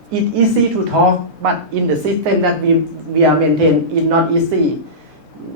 easy to talk, but in the system that we are maintaining, it's not easy.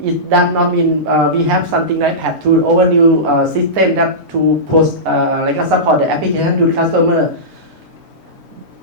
It does not mean we have something like patch to our new system that to post support the application to the customer.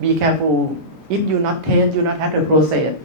Be careful. If you not test, you not have the process.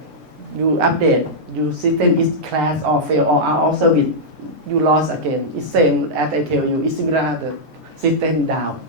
You update, your system is crash or fail or out of service, you lost again. It's same as I tell you. It's similar the system down.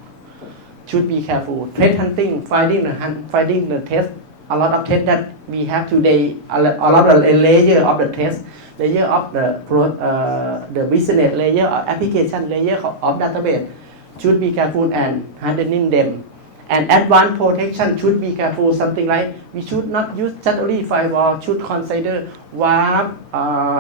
Should be careful. Threat hunting, finding the test. A lot of tests that we have today, a lot of layer of the test, layer of the business layer, or application layer of database. Should be careful and handling them. And advanced protection should be careful. Something like we should not use just only firewall. Should consider WAF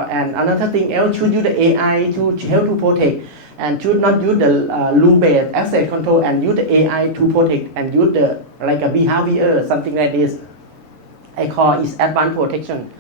and another thing else. Should use the AI to help to protect. And should not use the rule-based access control and use the AI to protect and use the a behavior, something like this. I call is advanced protection.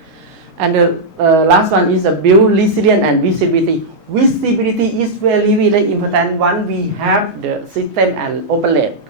And the last one is a build resilience and visibility. Visibility is very, very important once we have the system and operate.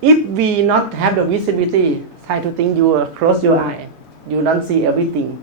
If we not have the visibility, try to think you close your eye, you don't see everything.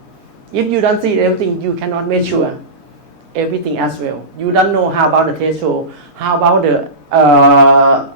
If you don't see everything, you cannot measure everything as well. You don't know how about the threshold, how about the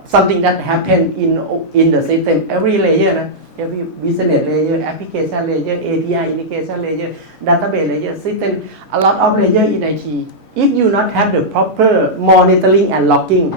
something that happened in the system. Every layer, every business layer, application layer, API integration layer, database layer, system, a lot of layer in IT. If you not have the proper monitoring and logging,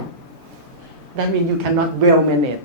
that means you cannot well manage.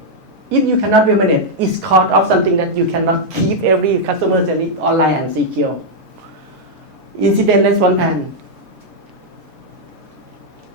If you cannot well manage, it's cause of something that you cannot keep every customer journey online and secure. Incident response plan.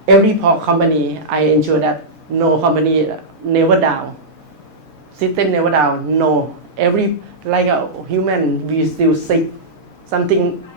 Every company, I ensure that no company never down. System never down. No. Every, like a human, we still sick. Something,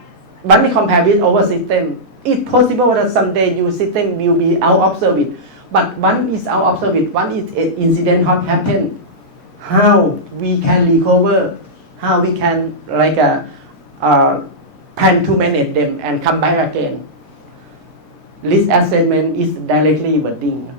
when we compare with our system, it's possible that someday your system will be out of service. But one is out of service, one is an incident what happened. How we can recover, how we can plan to manage them and come back again. Risk assessment is directly wording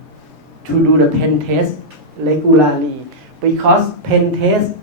to do the pen test regularly, because pen test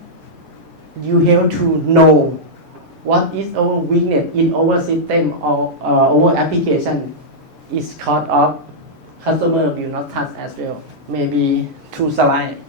you have to know what is our weakness in our system or our application is cause of customer will not touch as well. Maybe 2 slides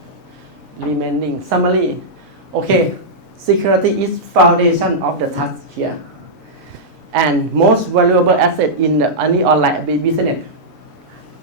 remaining summary. Okay, security is foundation of the task here. And most valuable asset in any online business.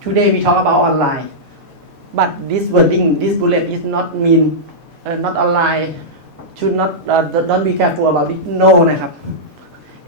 Today we talk about online, but this wording, this bullet is not mean not online. Should not don't be careful about it. No,นะครับ.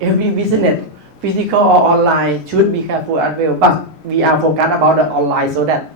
Every business, physical or online, should be careful as well. But we are focused about the online, so that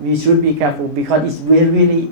we should be careful because it's really, really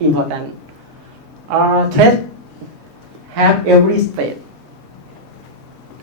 important. Threat have every state.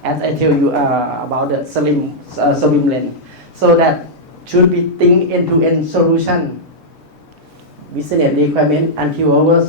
As I tell you about the swim lane, so that should be think end-to-end solution, business requirement until our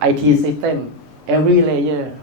IT system, every layer.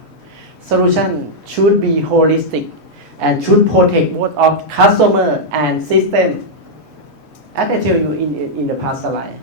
Solution should be holistic and should protect both of customer and system. As I tell you in the past slide,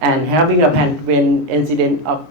and having a plan when incident of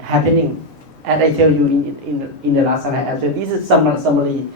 happening. As I tell you in the last slide as well. This is summary.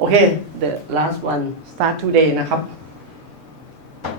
Okay, the last one start today นะครับ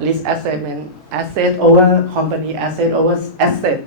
Risk assessment, asset over company, asset over asset,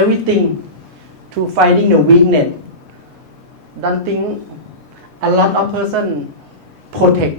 everything to finding the weakness. Don't think a lot of person protect,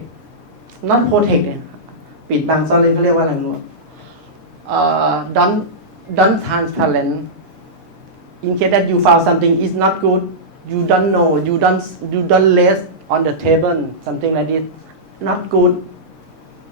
not protect เนี่ยปิดบังซ่อนเร้นเขาเรียกว่าอะไรไม่รู้ don't transparent. In case that you found something is not good, you don't know, you don't lay on the table, something like this, not good,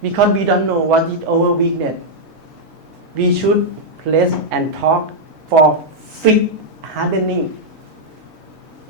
because we don't know what is our weakness. We should place and talk for fix hardening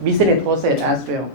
business process as well.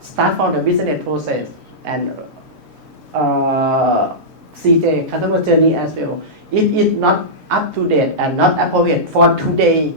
Start from the business process and CJ, customer journey as well. If it's not up to date and not appropriate for today,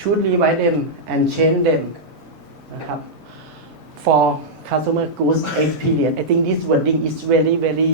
should revise them and change them นะครับ for customer goods experience. I think this wording is very, very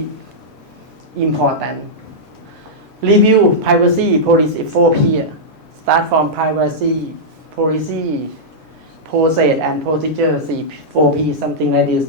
important. Review privacy policy 4P. Start from privacy policy, process and procedure 4P, something like this.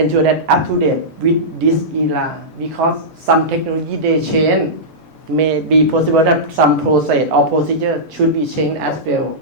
Ensure that up to date with this era, because some technology they change. May be possible that some process or procedure should be changed as well.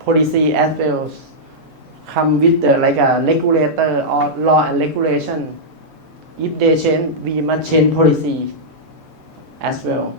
Policy as well come with the regulator or law and regulation. If they change, we must change policy as well.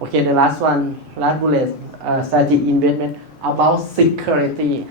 Okay, the last one, last bullet, strategic investment about security.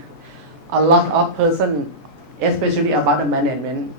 A lot of person, especially about the management,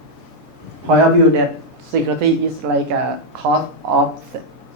point of view that security is like a cost of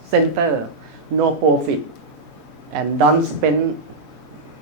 center, no profit, and don't spend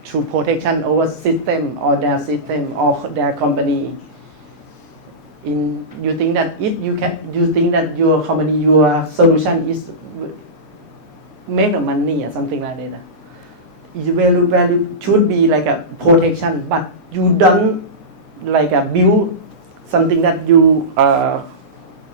to protection over system or their system or their company. You think that if you think that your company, your solution is make the money or something like that. is very should be like a protection, but you don't like a build something that you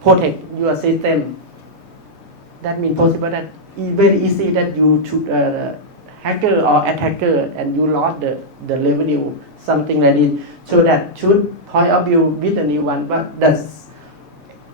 protect your system. That means possible that it's very easy that you should hacker or attacker and you lost the revenue, something like this. So that should point of view with the new one, but that's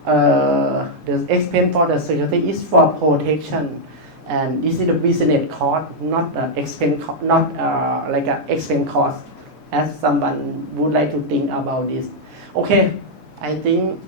the expense for the security is for protection, and this is the business cost, not expense, not like a expense cost, as someone would like to think about this. Okay, I think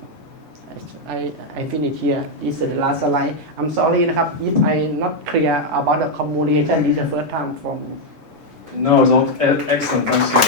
I finish here. This is the last slide. I'm sorry นะครับ if I'm not clear about the communication. This is the first time for me. No, it's all excellent. Thanks so much.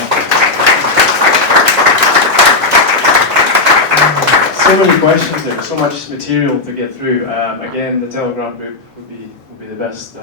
So many questions there, so much material to get through. Again, the Telegram group would be the best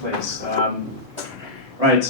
place. Right,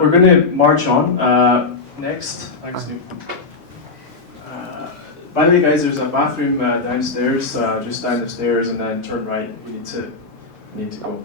we're going to march on. Next, thanks, Stu. By the way, guys, there's a bathroom downstairs, just down the stairs, and then turn right. We need to go.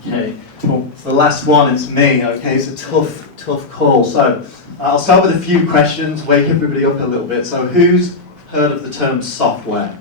Okay, it's the last one, it's me. Okay, it's a tough call. So I'll start with a few questions, wake everybody up a little bit. So who's heard of the term software?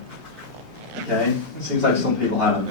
Okay, it seems like some people haven't.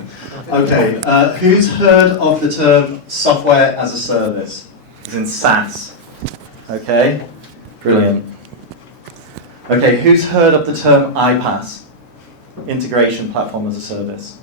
Okay, who's heard of the term software as a service? As in SaaS. Okay, brilliant. Okay, who's heard of the term iPaaS? Integration platform as a service?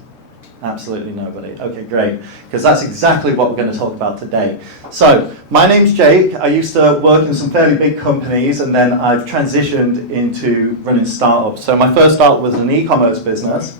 Absolutely nobody. Okay, great. Because that's exactly what we're going to talk about today. So, my name's Jake. I used to work in some fairly big companies, and then I've transitioned into running startups. So my first startup was an e-commerce business.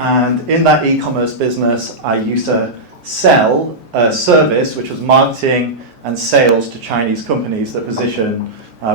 And in that e-commerce business, I used to sell a service, which was marketing and sales to Chinese companies that position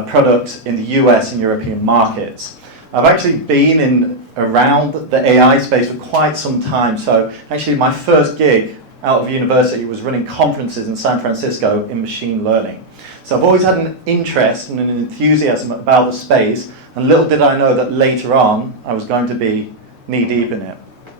products in the US and European markets. I've actually been around the AI space for quite some time. So actually my first gig out of university was running conferences in San Francisco in machine learning. So I've always had an interest and an enthusiasm about the space, and little did I know that later on I was going to be knee deep in it.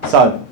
So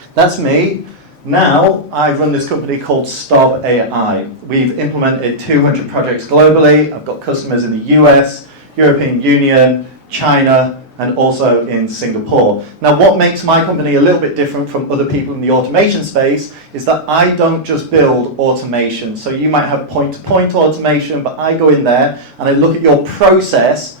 that's me. Now I run this company called Stob AI. We've implemented 200 projects globally. I've got customers in the US, European Union, China, and also in Singapore. Now what makes my company a little bit different from other people in the automation space is that I don't just build automation. So you might have point-to-point automation, but I go in there and I look at your process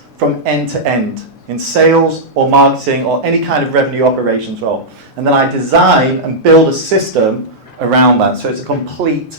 from end to end in sales or marketing or any kind of revenue operations role. And then I design and build a system around that. So it's a complete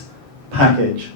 package.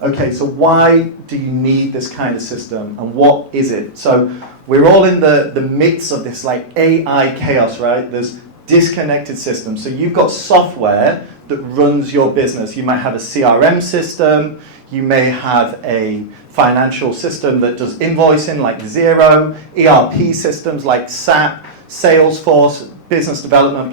Okay, so why do you need this kind of system, and what is it? So we're all in the midst of this like AI chaos, right? There's disconnected systems. So you've got software that runs your business. You might have a CRM system. You may have a financial system that does invoicing like Xero, ERP systems like SAP, Salesforce, business development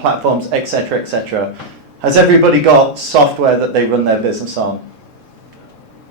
platforms, etc., etc. Has everybody got software that they run their business on?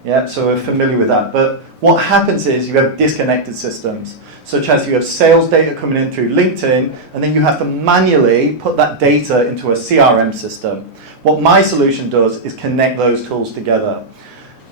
Yeah, so we're familiar with that. But what happens is you have disconnected systems, such as you have sales data coming in through LinkedIn, and then you have to manually put that data into a CRM system. What my solution does is connect those tools together.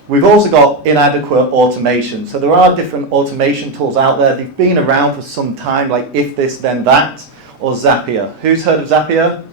We've also got inadequate automation. So there are different automation tools out there. They've been around for some time, like If This Then That, or Zapier. Who's heard of Zapier?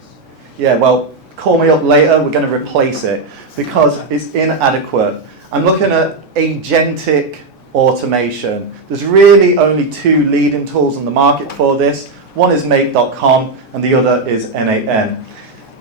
Yeah, well, call me up later. We're going to replace it because it's inadequate. I'm looking at agentic automation. There's really only two leading tools on the market for this. One is Make.com and the other is NAN.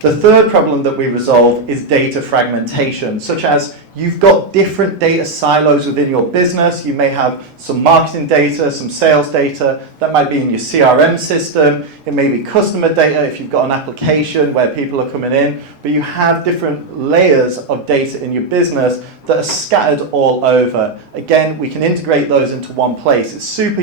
The third problem that we resolve is data fragmentation, such as you've got different data silos within your business. You may have some marketing data, some sales data that might be in your CRM system. It may be customer data if you've got an application where people are coming in, but you have different layers of data in your business that are scattered all over. Again, we can integrate those into one place. It's super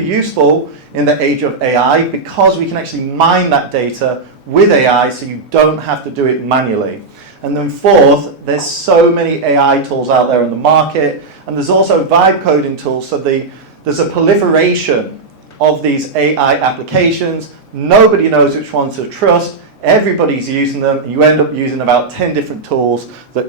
useful in the age of AI because we can actually mine that data with AI so you don't have to do it manually. And then fourth, there's so many AI tools out there in the market, and there's also vibe coding tools, so there's a proliferation of these AI applications. Nobody knows which ones to trust. Everybody's using them, and you end up using about 10 different tools that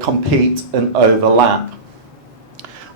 compete and overlap.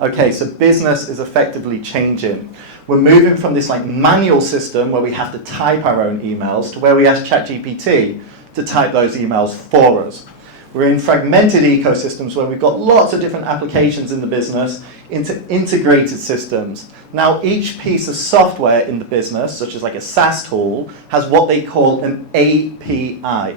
Okay, so business is effectively changing. We're moving from this like manual system where we have to type our own emails to where we ask ChatGPT to type those emails for us. We're in fragmented ecosystems where we've got lots of different applications in the business into integrated systems. Now, each piece of software in the business, such as like a SaaS tool, has what they call an API.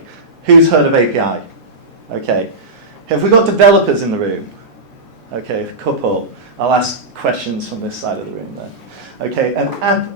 Who's heard of API? Okay. Have we got developers in the room? Okay, a couple. I'll ask questions from this side of the room then. Okay, an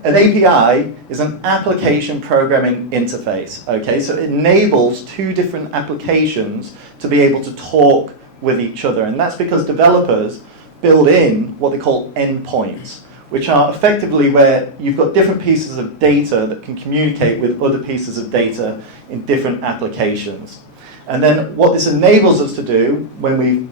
API is an application programming interface. Okay, so it enables two different applications to be able to talk with each other, and that's because developers build in what they call endpoints, which are effectively where you've got different pieces of data that can communicate with other pieces of data in different applications. And then what this enables us to do when we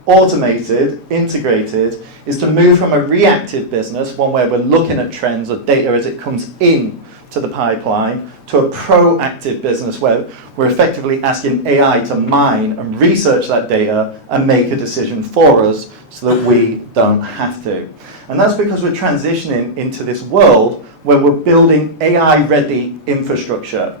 automated, integrated, is to move from a reactive business, one where we're looking at trends or data as it comes in to the pipeline, to a proactive business where we're effectively asking AI to mine and research that data and make a decision for us so that we don't have to. And that's because we're transitioning into this world where we're building AI-ready infrastructure.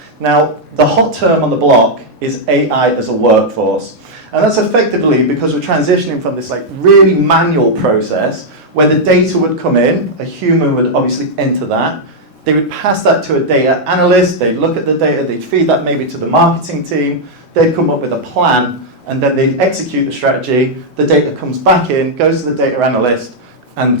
Now, the hot term on the block is AI as a workforce. And that's effectively because we're transitioning from this like really manual process where the data would come in, a human would obviously enter that, they would pass that to a data analyst, they'd look at the data, they'd feed that maybe to the marketing team, they'd come up with a plan, and then they'd execute the strategy, the data comes back in, goes to the data analyst, and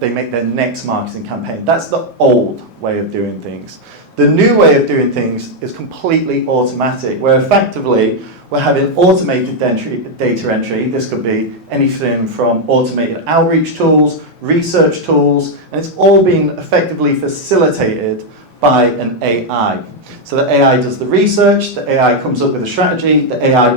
they make their next marketing campaign. That's the old way of doing things. The new way of doing things is completely automatic, where effectively we're having automated data entry. This could be anything from automated outreach tools, research tools, and it's all being effectively facilitated by an AI. So the AI does the research, the AI comes up with a strategy, the AI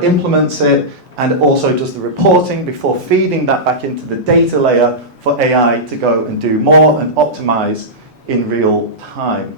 implements it, and also does the reporting before feeding that back into the data layer for AI to go and do more and optimize in real time.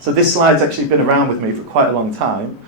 So this slide's actually been around with me for quite a long time.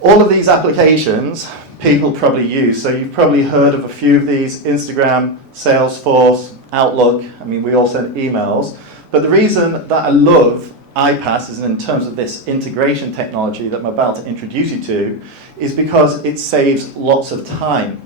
All of these applications people probably use. So you've probably heard of a few of these: Instagram, Salesforce, Outlook. I mean, we all send emails. But the reason that I love iPaaS is in terms of this integration technology that I'm about to introduce you to, is because it saves lots of time.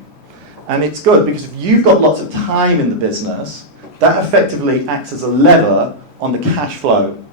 And it's good because if you've got lots of time in the business, that effectively acts as a lever on the cash flow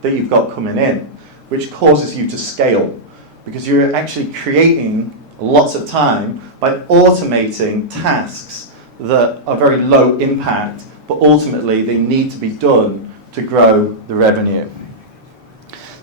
that you've got coming in, which causes you to scale, because you're actually creating lots of time by automating tasks that are very low impact, but ultimately they need to be done to grow the revenue.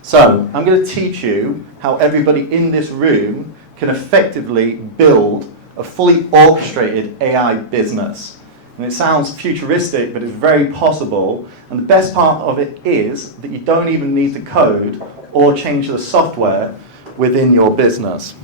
So I'm going to teach you how everybody in this room can effectively build a fully orchestrated AI business. And it sounds futuristic, but it's very possible. And the best part of it is that you don't even need to code or change the software within your business.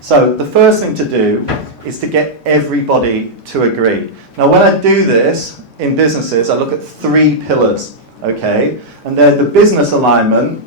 So the first thing to do is to get everybody to agree. Now, when I do this in businesses, I look at 3 pillars, okay? And they're the business alignment,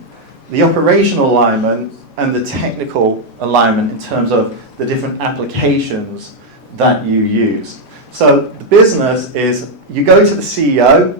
the operational alignment, and the technical alignment in terms of the different applications that you use. So the business is, you go to the CEO,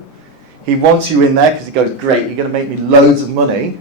he wants you in there because he goes, great, you're going to make me loads of money.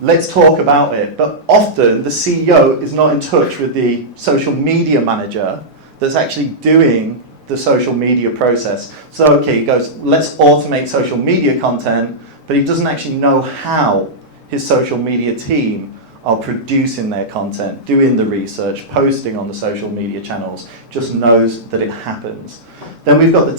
Let's talk about it. But often the CEO is not in touch with the social media manager that's actually doing the social media process. So, okay, he goes, let's automate social media content, but he doesn't actually know how his social media team are producing their content, doing the research, posting on the social media channels, just knows that it happens. Then we've got the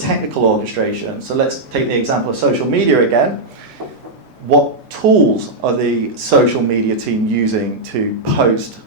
technical orchestration. So let's take the example of social media again. What tools are the social media team using to post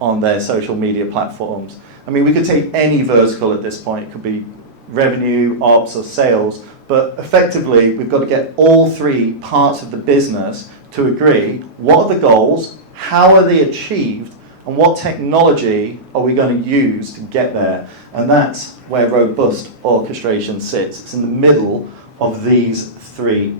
on their social media platforms? I mean, we could take any vertical at this point. It could be revenue, ops, or sales. But effectively, we've got to get all 3 parts of the business to agree. What are the goals? How are they achieved? And what technology are we going to use to get there? And that's where robust orchestration sits. It's in the middle of these 3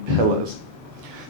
pillars.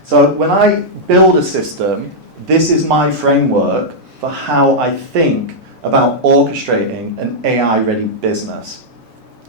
So when I build a system, this is my framework for how I think about orchestrating an AI-ready business.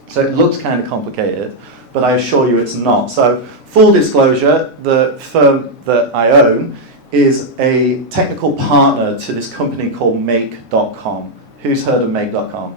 So it looks kind of complicated, but I assure you it's not. So full disclosure, the firm that I own is a technical partner to this company called Make.com. Who's heard of Make.com?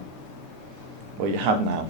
Well, you have now.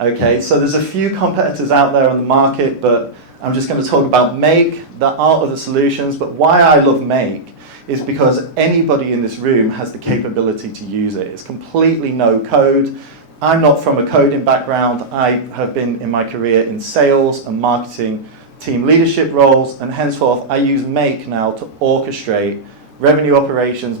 Okay, so there's a few competitors out there on the market, but I'm just going to talk about Make. There are other solutions, but why I love Make is because anybody in this room has the capability to use it. It's completely no code. I'm not from a coding background. I have been in my career in sales and marketing team leadership roles, and henceforth I use Make now to orchestrate revenue operations,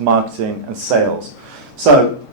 marketing, and sales. So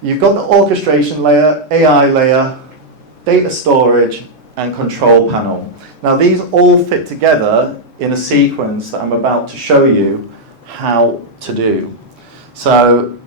you've got the orchestration layer, AI layer, data storage, and control panel. Now these all fit together in a sequence that I'm about to show you how to do. So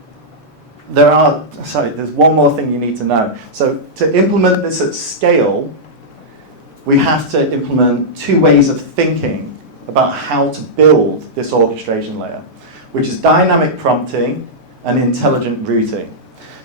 there's one more thing you need to know. So to implement this at scale, we have to implement two ways of thinking about how to build this orchestration layer, which is dynamic prompting and intelligent routing.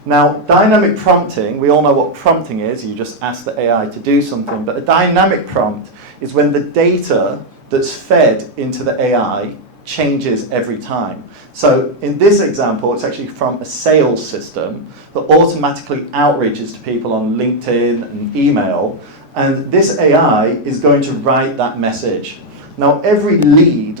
Now, dynamic prompting, we all know what prompting is. You just ask the AI to do something. But a dynamic prompt is when the data that's fed into the AI changes every time. So in this example, it's actually from a sales system that automatically outreaches to people on LinkedIn and email. And this AI is going to write that message. Now, every lead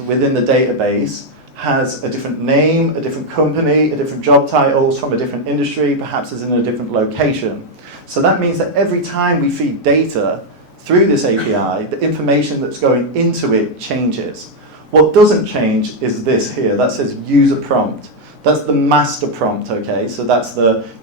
within the database has a different name, a different company, a different job titles from a different industry, perhaps is in a different location. So that means that every time we feed data through this API, the information that's going into it changes. What doesn't change is this here. That says user prompt. That's the master prompt, okay? So that's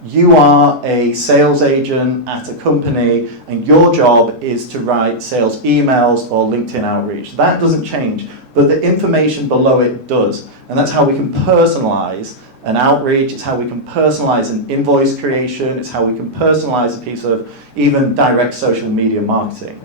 you are a sales agent at a company and your job is to write sales emails or LinkedIn outreach. That doesn't change, but the information below it does. And that's how we can personalize an outreach. It's how we can personalize an invoice creation. It's how we can personalize a piece of even direct social media marketing.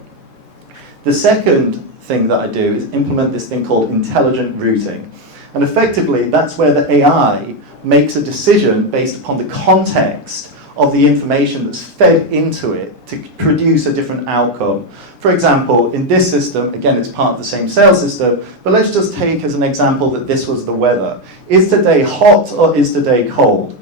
The second thing that I do is implement this thing called intelligent routing. And effectively, that's where the AI makes a decision based upon the context of the information that's fed into it to produce a different outcome. For example, in this system, again, it's part of the same sales system, but let's just take as an example that this was the weather. Is today hot or is today cold?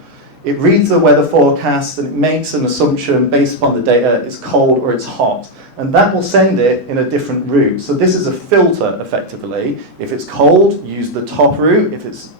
It reads the weather forecast and it makes an assumption based upon the data, it's cold or it's hot. And that will send it in a different route. So this is a filter, effectively. If it's cold, use the top route. If it's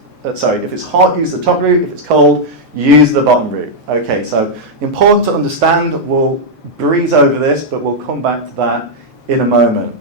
hot, use the top route. If it's cold, use the bottom route. Okay, so important to understand. We'll breeze over this, but we'll come back to that in a moment.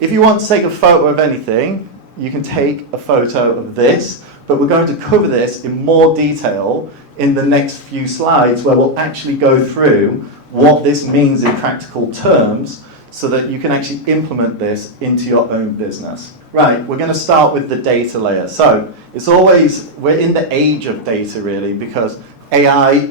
If you want to take a photo of anything, you can take a photo of this, but we're going to cover this in more detail in the next few slides where we'll actually go through what this means in practical terms so that you can actually implement this into your own business. Right, we're going to start with the data layer. So we're in the age of data really because AI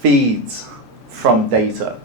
feeds from data.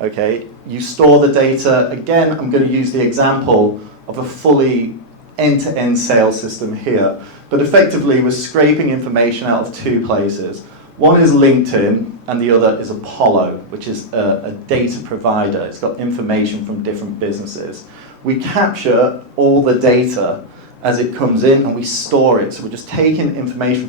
Okay, you store the data. Again, I'm going to use the example of a fully end-to-end sales system here. But effectively, we're scraping information out of two places. One is LinkedIn, and the other is Apollo, which is a data provider. It's got information from different businesses. We capture all the data as it comes in, and we store it. So we're just taking information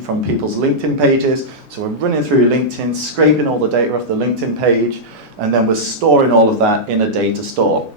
from people's LinkedIn pages. So we're running through LinkedIn, scraping all the data off the LinkedIn page, and then we're storing all of that in a data store.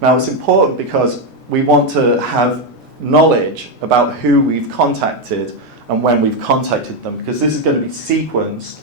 Now, it's important because we want to have knowledge about who we've contacted and when we've contacted them, because this is going to be sequenced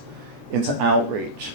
into outreach.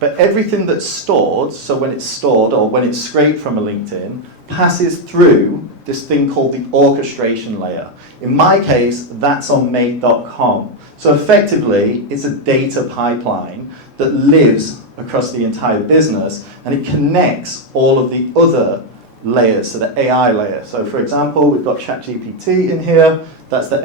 But everything that's stored, so when it's stored or when it's scraped from a LinkedIn, passes through this thing called the orchestration layer. In my case, that's on Make.com. So effectively, it's a data pipeline that lives across the entire business, and it connects all of the other layers, so the AI layer. So for example, we've got ChatGPT in here, that's the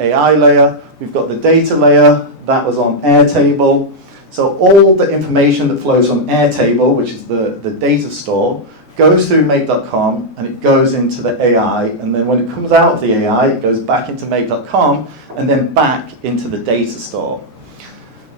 AI layer. We've got the data layer, that was on Airtable. So all the information that flows from Airtable, which is the data store, goes through make.com, and it goes into the AI, and then when it comes out of the AI, it goes back into make.com, and then back into the data store.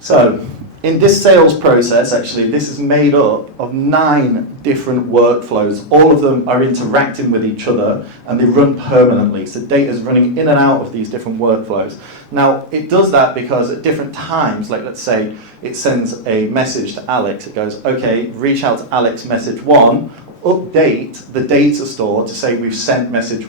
So, in this sales process, actually, this is made up of 9 different workflows. All of them are interacting with each other, and they run permanently. So data is running in and out of these different workflows. Now, it does that because at different times, like let's say it sends a message to Alex. It goes, okay, reach out to Alex message 1, update the data store to say we've sent message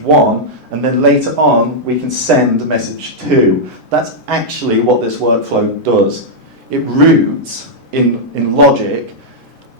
1, and then later on we can send message 2. That's actually what this workflow does. It routes in logic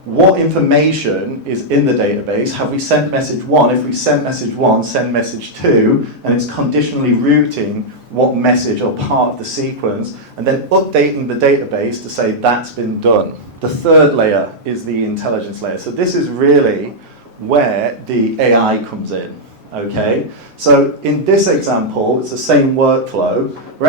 what information is in the database. Have we sent message 1? If we sent message 1, send message 2, and it's conditionally routing what message or part of the sequence, and then updating the database to say that's been done. The third layer is the intelligence layer. So this is really where the AI comes in. Okay, so in this example, it's the same workflow. We're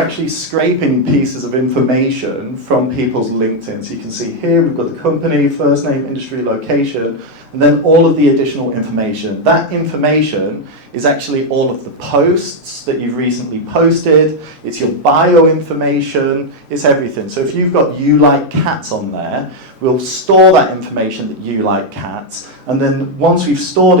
actually scraping pieces of information from people's LinkedIn. So you can see here we've got the company, first name, industry, location, and then all of the additional information. That information is actually all of the posts that you've recently posted. It's your bio information. It's everything. So if you've got you like cats on there, we'll store that information that you like cats. And then once we've stored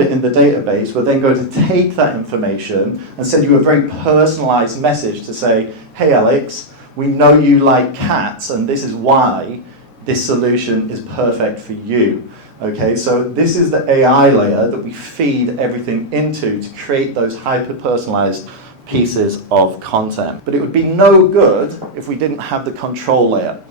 it in the database, we're then going to take that information and send you a very personalized message to say, hey Alex, we know you like cats, and this is why this solution is perfect for you. Okay, so this is the AI layer that we feed everything into to create those hyper-personalized pieces of content. But it would be no good if we didn't have the control layer.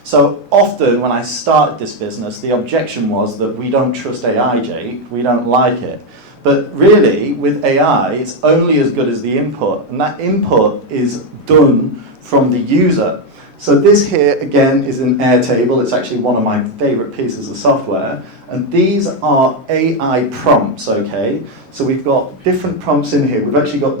So often when I started this business, the objection was that we don't trust AI, Jake, we don't like it. But really, with AI, it's only as good as the input, and that input is done from the user. So this here, again, is an Airtable. It's actually one of my favorite pieces of software. And these are AI prompts, okay? So we've got different prompts in here. We've actually got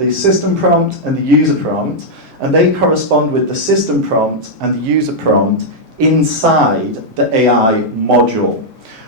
the system prompt and the user prompt, and they correspond with the system prompt and the user prompt inside the AI module.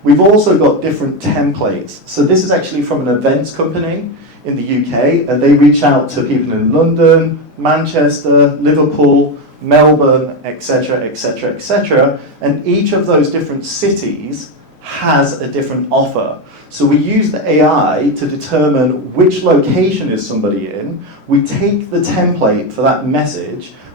We've also got different templates. So this is actually from an events company in the UK, and they reach out to people in London, Manchester, Liverpool, Melbourne, etc., etc., etc. And each of those different cities has a different offer. So we use the AI to determine which location is somebody in. We take the template for that message,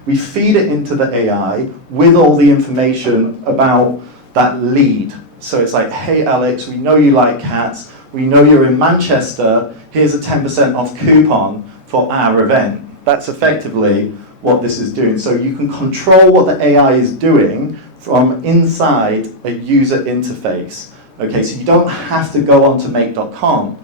we feed it into the AI with all the information about that lead. So it's like, hey Alex, we know you like cats, we know you're in Manchester, here's a 10% off coupon for our event. That's effectively what this is doing. So you can control what the AI is doing from inside a user interface. Okay, so you don't have to go onto make.com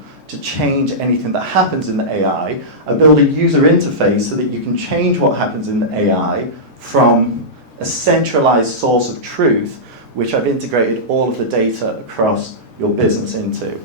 to change anything that happens in the AI. I build a user interface so that you can change what happens in the AI from a centralized source of truth, which I've integrated all of the data across your business into.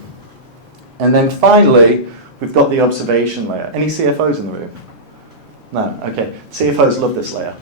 And then finally, we've got the observation layer. Any CFOs in the room? No, okay. CFOs love this layer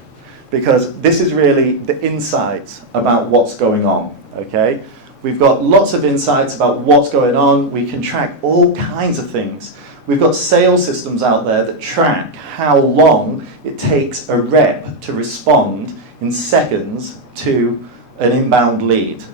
because this is really the insights about what's going on, okay? We've got lots of insights about what's going on. We can track all kinds of things. We've got sales systems out there that track how long it takes a rep to respond in seconds to an inbound lead.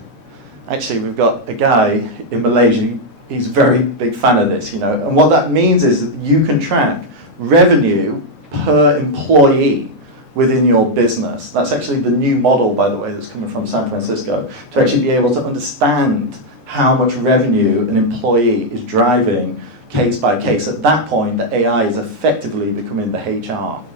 Actually, we've got a guy in Malaysia, he's a very big fan of this, you know, and what that means is that you can track revenue per employee within your business. That's actually the new model, by the way, that's coming from San Francisco, to actually be able to understand how much revenue an employee is driving case by case. At that point, the AI is effectively becoming the HR.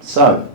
So,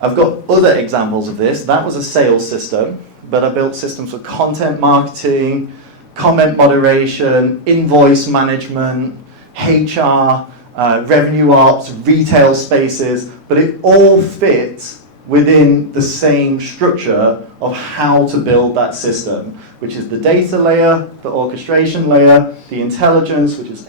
I've got other examples of this. That was a sales system, but I built systems for content marketing, comment moderation, invoice management, HR, revenue ops, retail spaces, but it all fits within the same structure of how to build that system, which is the data layer, the orchestration layer, the intelligence, which is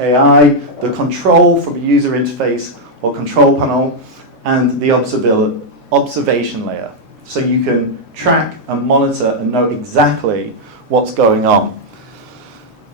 AI, the control from a user interface or control panel, and the observation layer. So you can track and monitor and know exactly what's going on.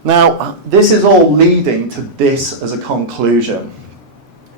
Now, this is all leading to this as a conclusion.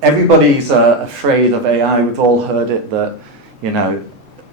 Everybody's afraid of AI. We've all heard it that, you know,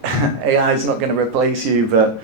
AI is not going to replace you, but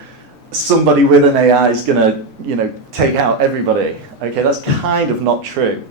somebody with an AI is going to, you know, take out everybody. Okay, that's kind of not true.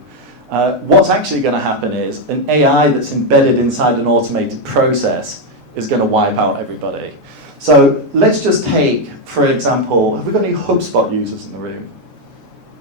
What's actually going to happen is an AI that's embedded inside an automated process is going to wipe out everybody. So let's just take, for example, have we got any HubSpot users in the room?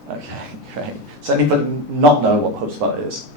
Okay, great. Does anybody not know what HubSpot is?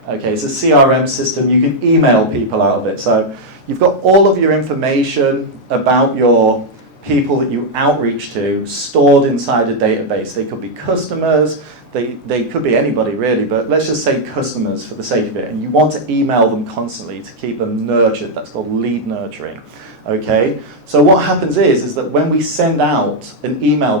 Okay, it's a CRM system. You can email people out of it. So you've got all of your information about your people that you outreach to stored inside a database. They could be customers, they could be anybody really, but let's just say customers for the sake of it. And you want to email them constantly to keep them nurtured. That's called lead nurturing. Okay, so what happens is that when we send out an email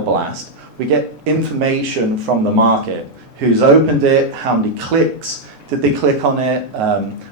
blast, we get information from the market. Who's opened it, how many clicks did they click on it,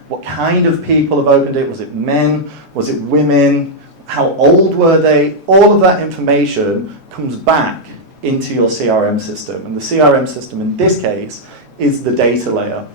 what kind of people have opened it, was it men, was it women, how old were they? All of that information comes back into your CRM system. And the CRM system in this case is the data layer.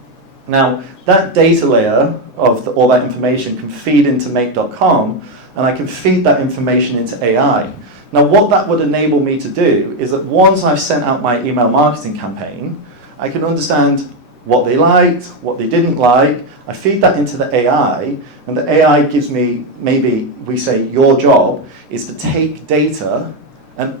Now, that data layer of all that information can feed into make.com, and I can feed that information into AI. Now, what that would enable me to do is that once I've sent out my email marketing campaign, I can understand what they liked, what they didn't like. I feed that into the AI, and the AI gives me, maybe we say your job is to take data and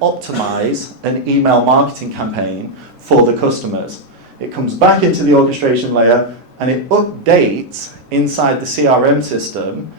optimize an email marketing campaign for the customers. It comes back into the orchestration layer and it updates inside the CRM system.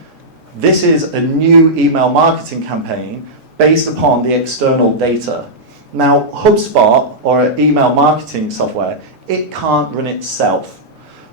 This is a new email marketing campaign based upon the external data. Now, HubSpot, or an email marketing software, it can't run itself.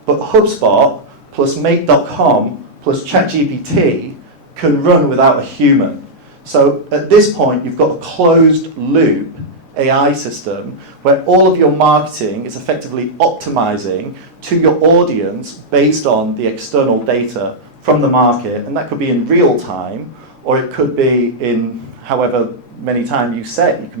But HubSpot plus make.com plus ChatGPT can run without a human. So at this point, you've got a closed loop AI system where all of your marketing is effectively optimizing to your audience based on the external data from the market. And that could be in real time, or it could be in however many times you set. You can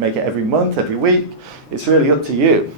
make it every month, every week. It's really up to you.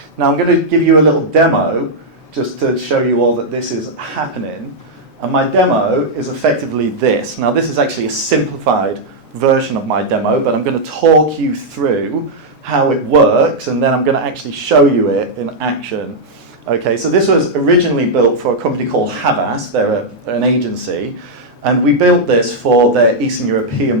Now I'm going to give you a little demo just to show you all that this is happening. And my demo is effectively this. Now this is actually a simplified version of my demo, but I'm going to talk you through how it works, and then I'm going to actually show you it in action. Okay, so this was originally built for a company called Havas. They're an agency, and we built this for their Eastern European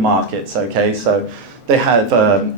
markets. Okay, so they have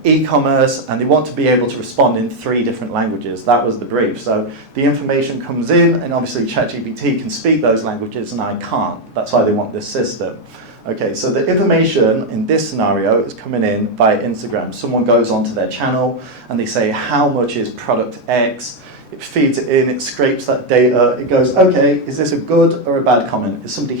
e-commerce, and they want to be able to respond in 3 different languages. That was the brief. So the information comes in, and obviously ChatGPT can speak those languages, and I can't. That's why they want this system. Okay, so the information in this scenario is coming in via Instagram. Someone goes onto their channel, and they say, how much is product X? It feeds it in, it scrapes that data. It goes, okay, is this a good or a bad comment? Is somebody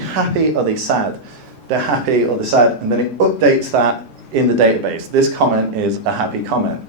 happy or are they sad? They're happy or they're sad, and then it updates that in the database. This comment is a happy comment.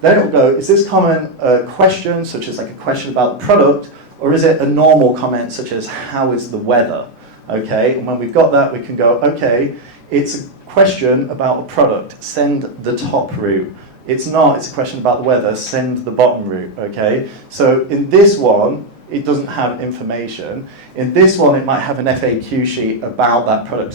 Then it'll go, is this comment a question, such as like a question about the product, or is it a normal comment, such as how is the weather? Okay, and when we've got that, we can go, okay, it's a question about a product, send the top route. It's not, it's a question about the weather, send the bottom route, okay? So in this one, it doesn't have information. In this one, it might have an FAQ sheet about that product,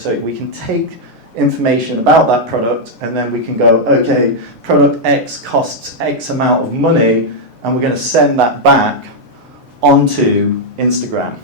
so we can take information about that product, and then we can go, okay, product X costs X amount of money, and we're going to send that back onto Instagram.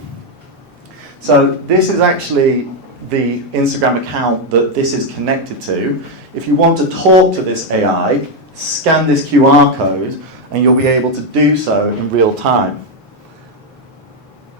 So this is actually the Instagram account that this is connected to. If you want to talk to this AI, scan this QR code, and you'll be able to do so in real time.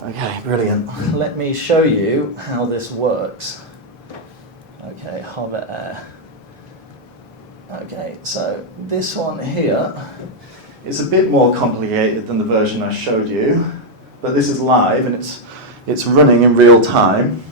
Okay, brilliant. Let me show you how this works. Okay, hover air. Okay, so this one here is a bit more complicated than the version I showed you, but this is live and it's running in real time.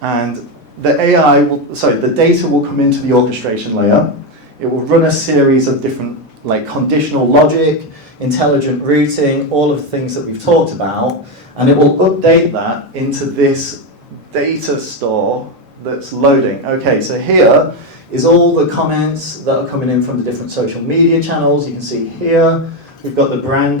And the AI will, the data will come into the orchestration layer. It will run a series of different, like conditional logic, intelligent routing, all of the things that we've talked about, and it will update that into this data store that's loading. Okay, so here is all the comments that are coming in from the different social media channels. You can see here, we've got the brand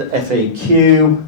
FAQ,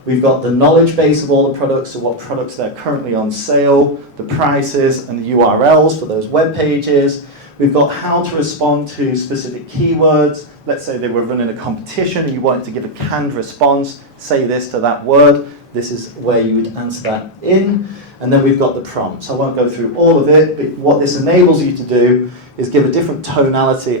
we've got the knowledge base of all the products, so what products they're currently on sale, the prices and the URLs for those web pages. We've got how to respond to specific keywords. Let's say they were running a competition and you wanted to give a canned response, say this to that word. This is where you would answer that in. And then we've got the prompt. So I won't go through all of it, but what this enables you to do is give a different tonality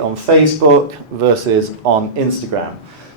on Facebook versus on Instagram.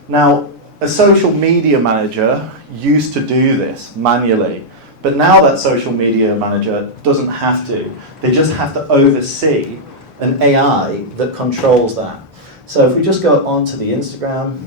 Now, a social media manager used to do this manually, but now that social media manager doesn't have to. They just have to oversee an AI that controls that. So if we just go onto the Instagram,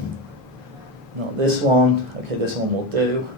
not this one, okay, this one will do.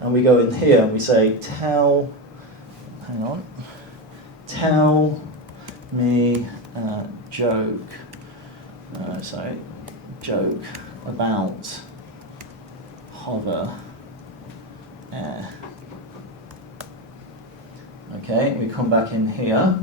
And we go in here and we say, tell me a joke, joke about hover air. Okay, we come back in here.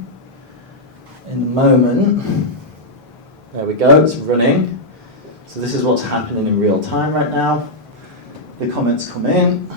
In a moment, there we go, it's running. So this is what's happening in real time right now. The comments come in.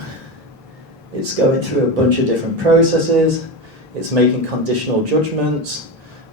It's going through a bunch of different processes. It's making conditional judgments,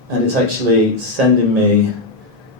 and it's actually sending me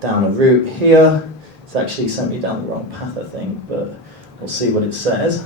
down a route here. It's actually sent me down the wrong path, I think, but we'll see what it says.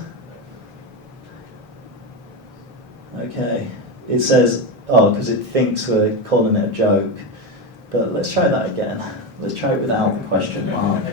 Okay, it says, oh, because it thinks we're calling it a joke. But let's try that again. Let's try it without the question mark.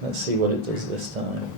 Let's see what it does this time.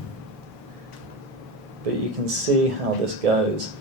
But you can see how this goes.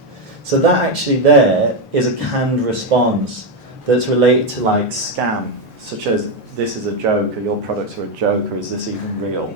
So that actually there is a canned response that's related to like scam, such as this is a joke, or your products are a joke, or is this even real?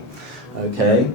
Okay,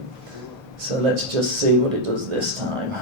so let's just see what it does this time.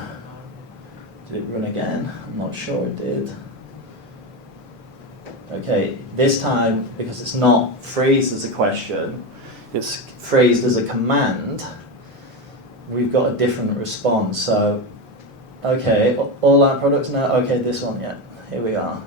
Did it run again? I'm not sure it did. Okay, this time, because it's not phrased as a question, it's phrased as a command, we've got a different response. So, okay, all our products now, okay, this one, yeah, here we are.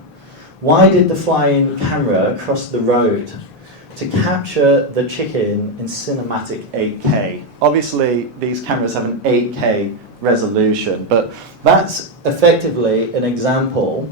Why did the flying camera cross the road? To capture the chicken in cinematic 8K. Obviously, these cameras have an 8K resolution, but that's effectively an example,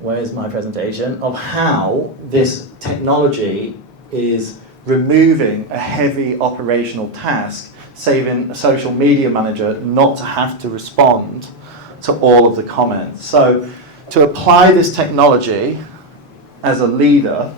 where's my presentation, of how this technology is removing a heavy operational task, saving a social media manager not to have to respond to all of the comments. So to apply this technology as a leader,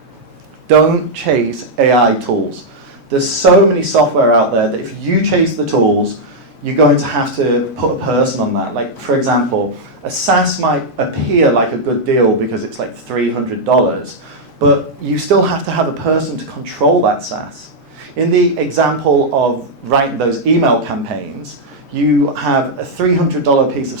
don't chase AI tools. There's so many software out there that if you chase the tools, you're going to have to put a person on that. Like, for example, a SaaS might appear like a good deal because it's like $300, but you still have to have a person to control that SaaS. In the example of writing those email campaigns, you have a $300 piece of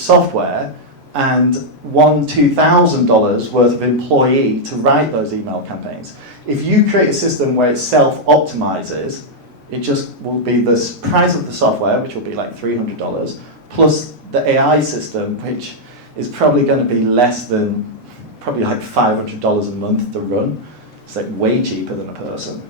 software and $2,000 worth of employee to write those email campaigns. If you create a system where it self-optimizes, it just will be the price of the software, which will be like $300, plus the AI system, which is probably going to be less than, probably like $500 a month to run. It's like way cheaper than a person.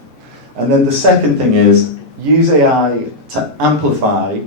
And then the second thing is, use AI to amplify,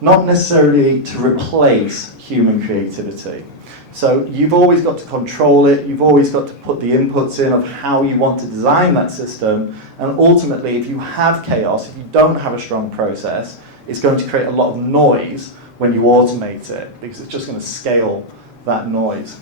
not necessarily to replace human creativity. So you've always got to control it, you've always got to put the inputs in of how you want to design that system, and ultimately if you have chaos, if you don't have a strong process, it's going to create a lot of noise when you automate it, because it's just going to scale that noise.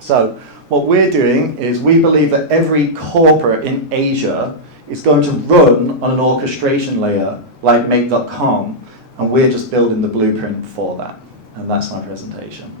So what we're doing is we believe that every corporate in Asia is going to run on an orchestration layer like Make.com, and we're just building the blueprint for that. And that's my presentation.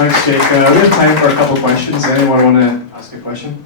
Thanks, Jake. We have time for a couple questions. Anyone want to ask a question?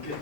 Okay.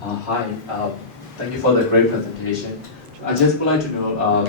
Hi, thank you for the great presentation. I just would like to know,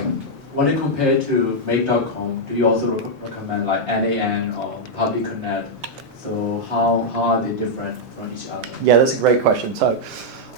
when you compare to Make.com, do you also recommend like NAN or Public Connect? So how are they different from each other? Yeah, that's a great question. So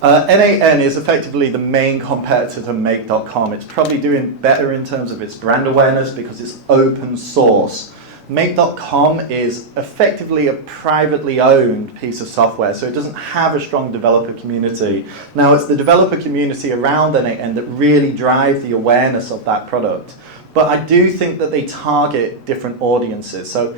NAN is effectively the main competitor to Make.com. It's probably doing better in terms of its brand awareness because it's open source. Make.com is effectively a privately owned piece of software, so it doesn't have a strong developer community. Now, it's the developer community around NAN that really drive the awareness of that product. But I do think that they target different audiences. So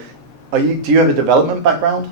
do you have a development background?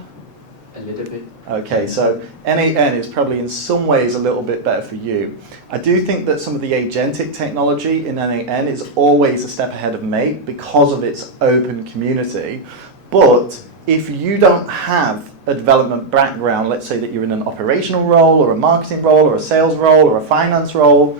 A little bit. Okay, so NAN is probably in some ways a little bit better for you. I do think that some of the agentic technology in NAN is always a step ahead of Make because of its open community. But if you don't have a development background, let's say that you're in an operational role or a marketing role or a sales role or a finance role,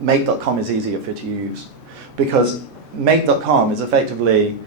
Make.com is easier for you to use. Because Make.com is effectively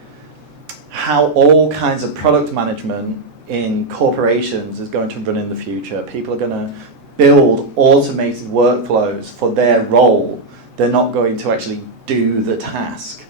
how all kinds of product management in corporations is going to run in the future. People are going to build automated workflows for their role. They're not going to actually do the task.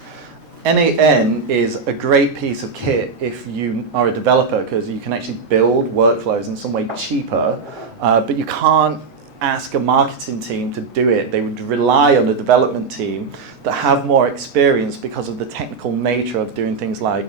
NAN is a great piece of kit if you are a developer because you can actually build workflows in some way cheaper, but you can't ask a marketing team to do it. They would rely on a development team that have more experience because of the technical nature of doing things like,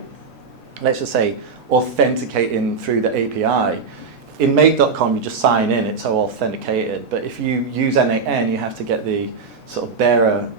let's just say, authenticating through the API. In Make.com, you just sign in, it's all authenticated. But if you use NAN, you have to get the sort of bearer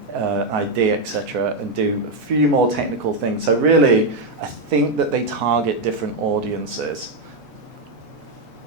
ID, etc., and do a few more technical things. So really, I think that they target different audiences.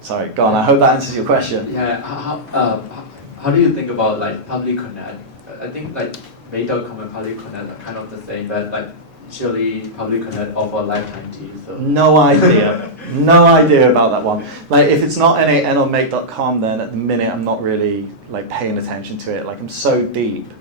Sorry, go on. I hope that answers your question. Yeah. How do you think about like Public Connect? I think like Make.com and Public Connect are kind of the same, but like usually Public Connect offer lifetime deals. So. No idea. No idea about that one. Like if it's not NAN or Make.com, then at the minute I'm not really like paying attention to it. Like I'm so deep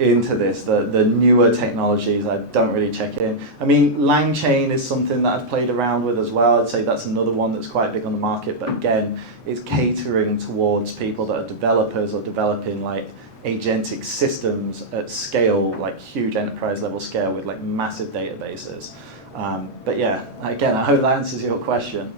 into this, the newer technologies, I don't really check in. I mean, LangChain is something that I've played around with as well. I'd say that's another one that's quite big on the market, but again, it's catering towards people that are developers or developing like agentic systems at scale, like huge enterprise level scale with like massive databases. But yeah, again, I hope that answers your question.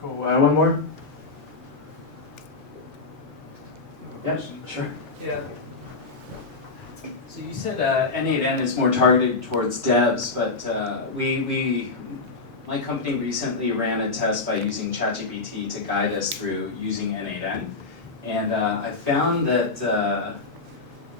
Cool. One more? Yeah, sure. Yeah. So you said N8N is more targeted towards devs, but my company recently ran a test by using ChatGPT to guide us through using N8N. And I found that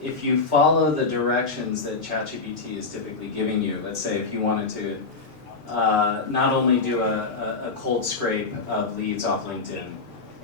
if you follow the directions that ChatGPT is typically giving you, let's say if you wanted to not only do a cold scrape of leads off LinkedIn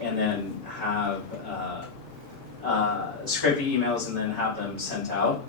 and then have scrape the emails and then have them sent out,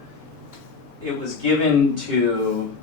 it was given to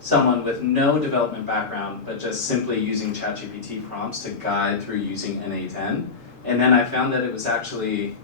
someone with no development background, but just simply using ChatGPT prompts to guide through using N8N. And then I found that it was actually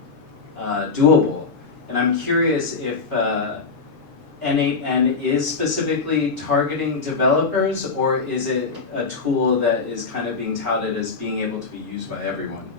doable. And I'm curious if N8N is specifically targeting developers, or is it a tool that is kind of being touted as being able to be used by everyone?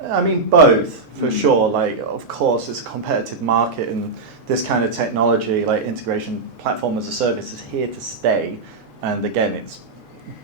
I mean, both, for sure. Like, of course, it's a competitive market, and this kind of technology, like integration platform as a service, is here to stay. And again, it's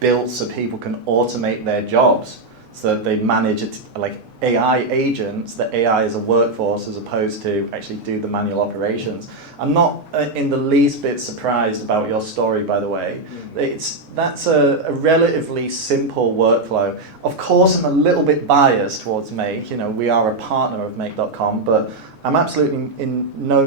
built so people can automate their jobs, so that they manage it like AI agents, that AI is a workforce as opposed to actually do the manual operations. I'm not in the least bit surprised about your story, by the way. That's a relatively simple workflow. Of course, I'm a little bit biased towards Make. You know, we are a partner of Make.com, but I'm absolutely in no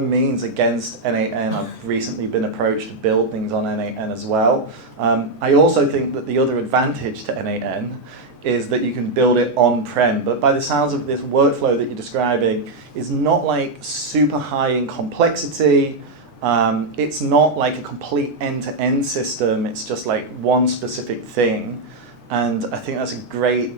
means against N8N. I've recently been approached to build things on N8N as well. I also think that the other advantage to N8N is that you can build it on-prem, but by the sounds of this workflow that you're describing is not like super high in complexity. It's not like a complete end-to-end system. It's just like one specific thing, and I think that's a great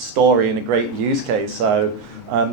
story and a great use case. So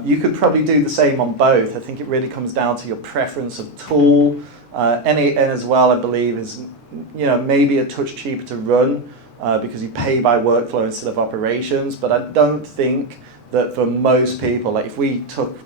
you could probably do the same on both. I think it really comes down to your preference of tool. N8N as well, I believe, is maybe a touch cheaper to run, because you pay by workflow instead of operations. But I don't think that for most people, like if we took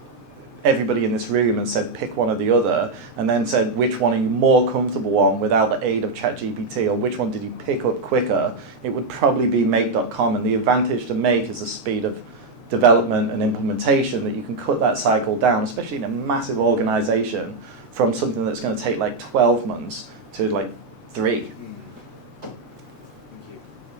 everybody in this room and said pick one or the other, and then said which one are you more comfortable on without the aid of ChatGPT, or which one did you pick up quicker, it would probably be Make.com. And the advantage to Make is the speed of development and implementation, that you can cut that cycle down, especially in a massive organization, from something that's going to take like 12 months to like 3.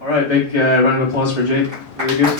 All right, big round of applause for Jake. Really good.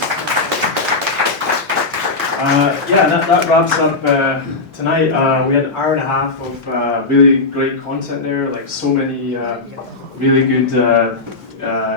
Yeah, that wraps up tonight. We had an hour and a half of really great content there, like so many really good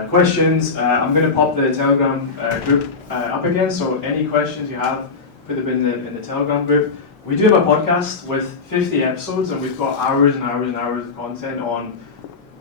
questions. I'm going to pop the Telegram group up again, so any questions you have, put them in the Telegram group. We do have a podcast with 50 episodes, and we've got hours and hours and hours of content on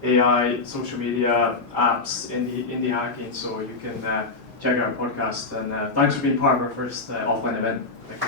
AI, social media, apps, indie hacking, so you can check out our podcast. And thanks for being part of our first offline event. Thank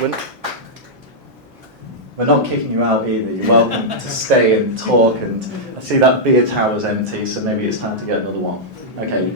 you. We're not kicking you out either. You're welcome to stay and talk. And I see that beer tower's empty, so maybe it's time to get another one. Okay,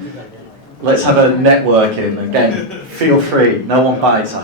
let's have a networking. Again, feel free. No one bites, I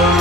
hope.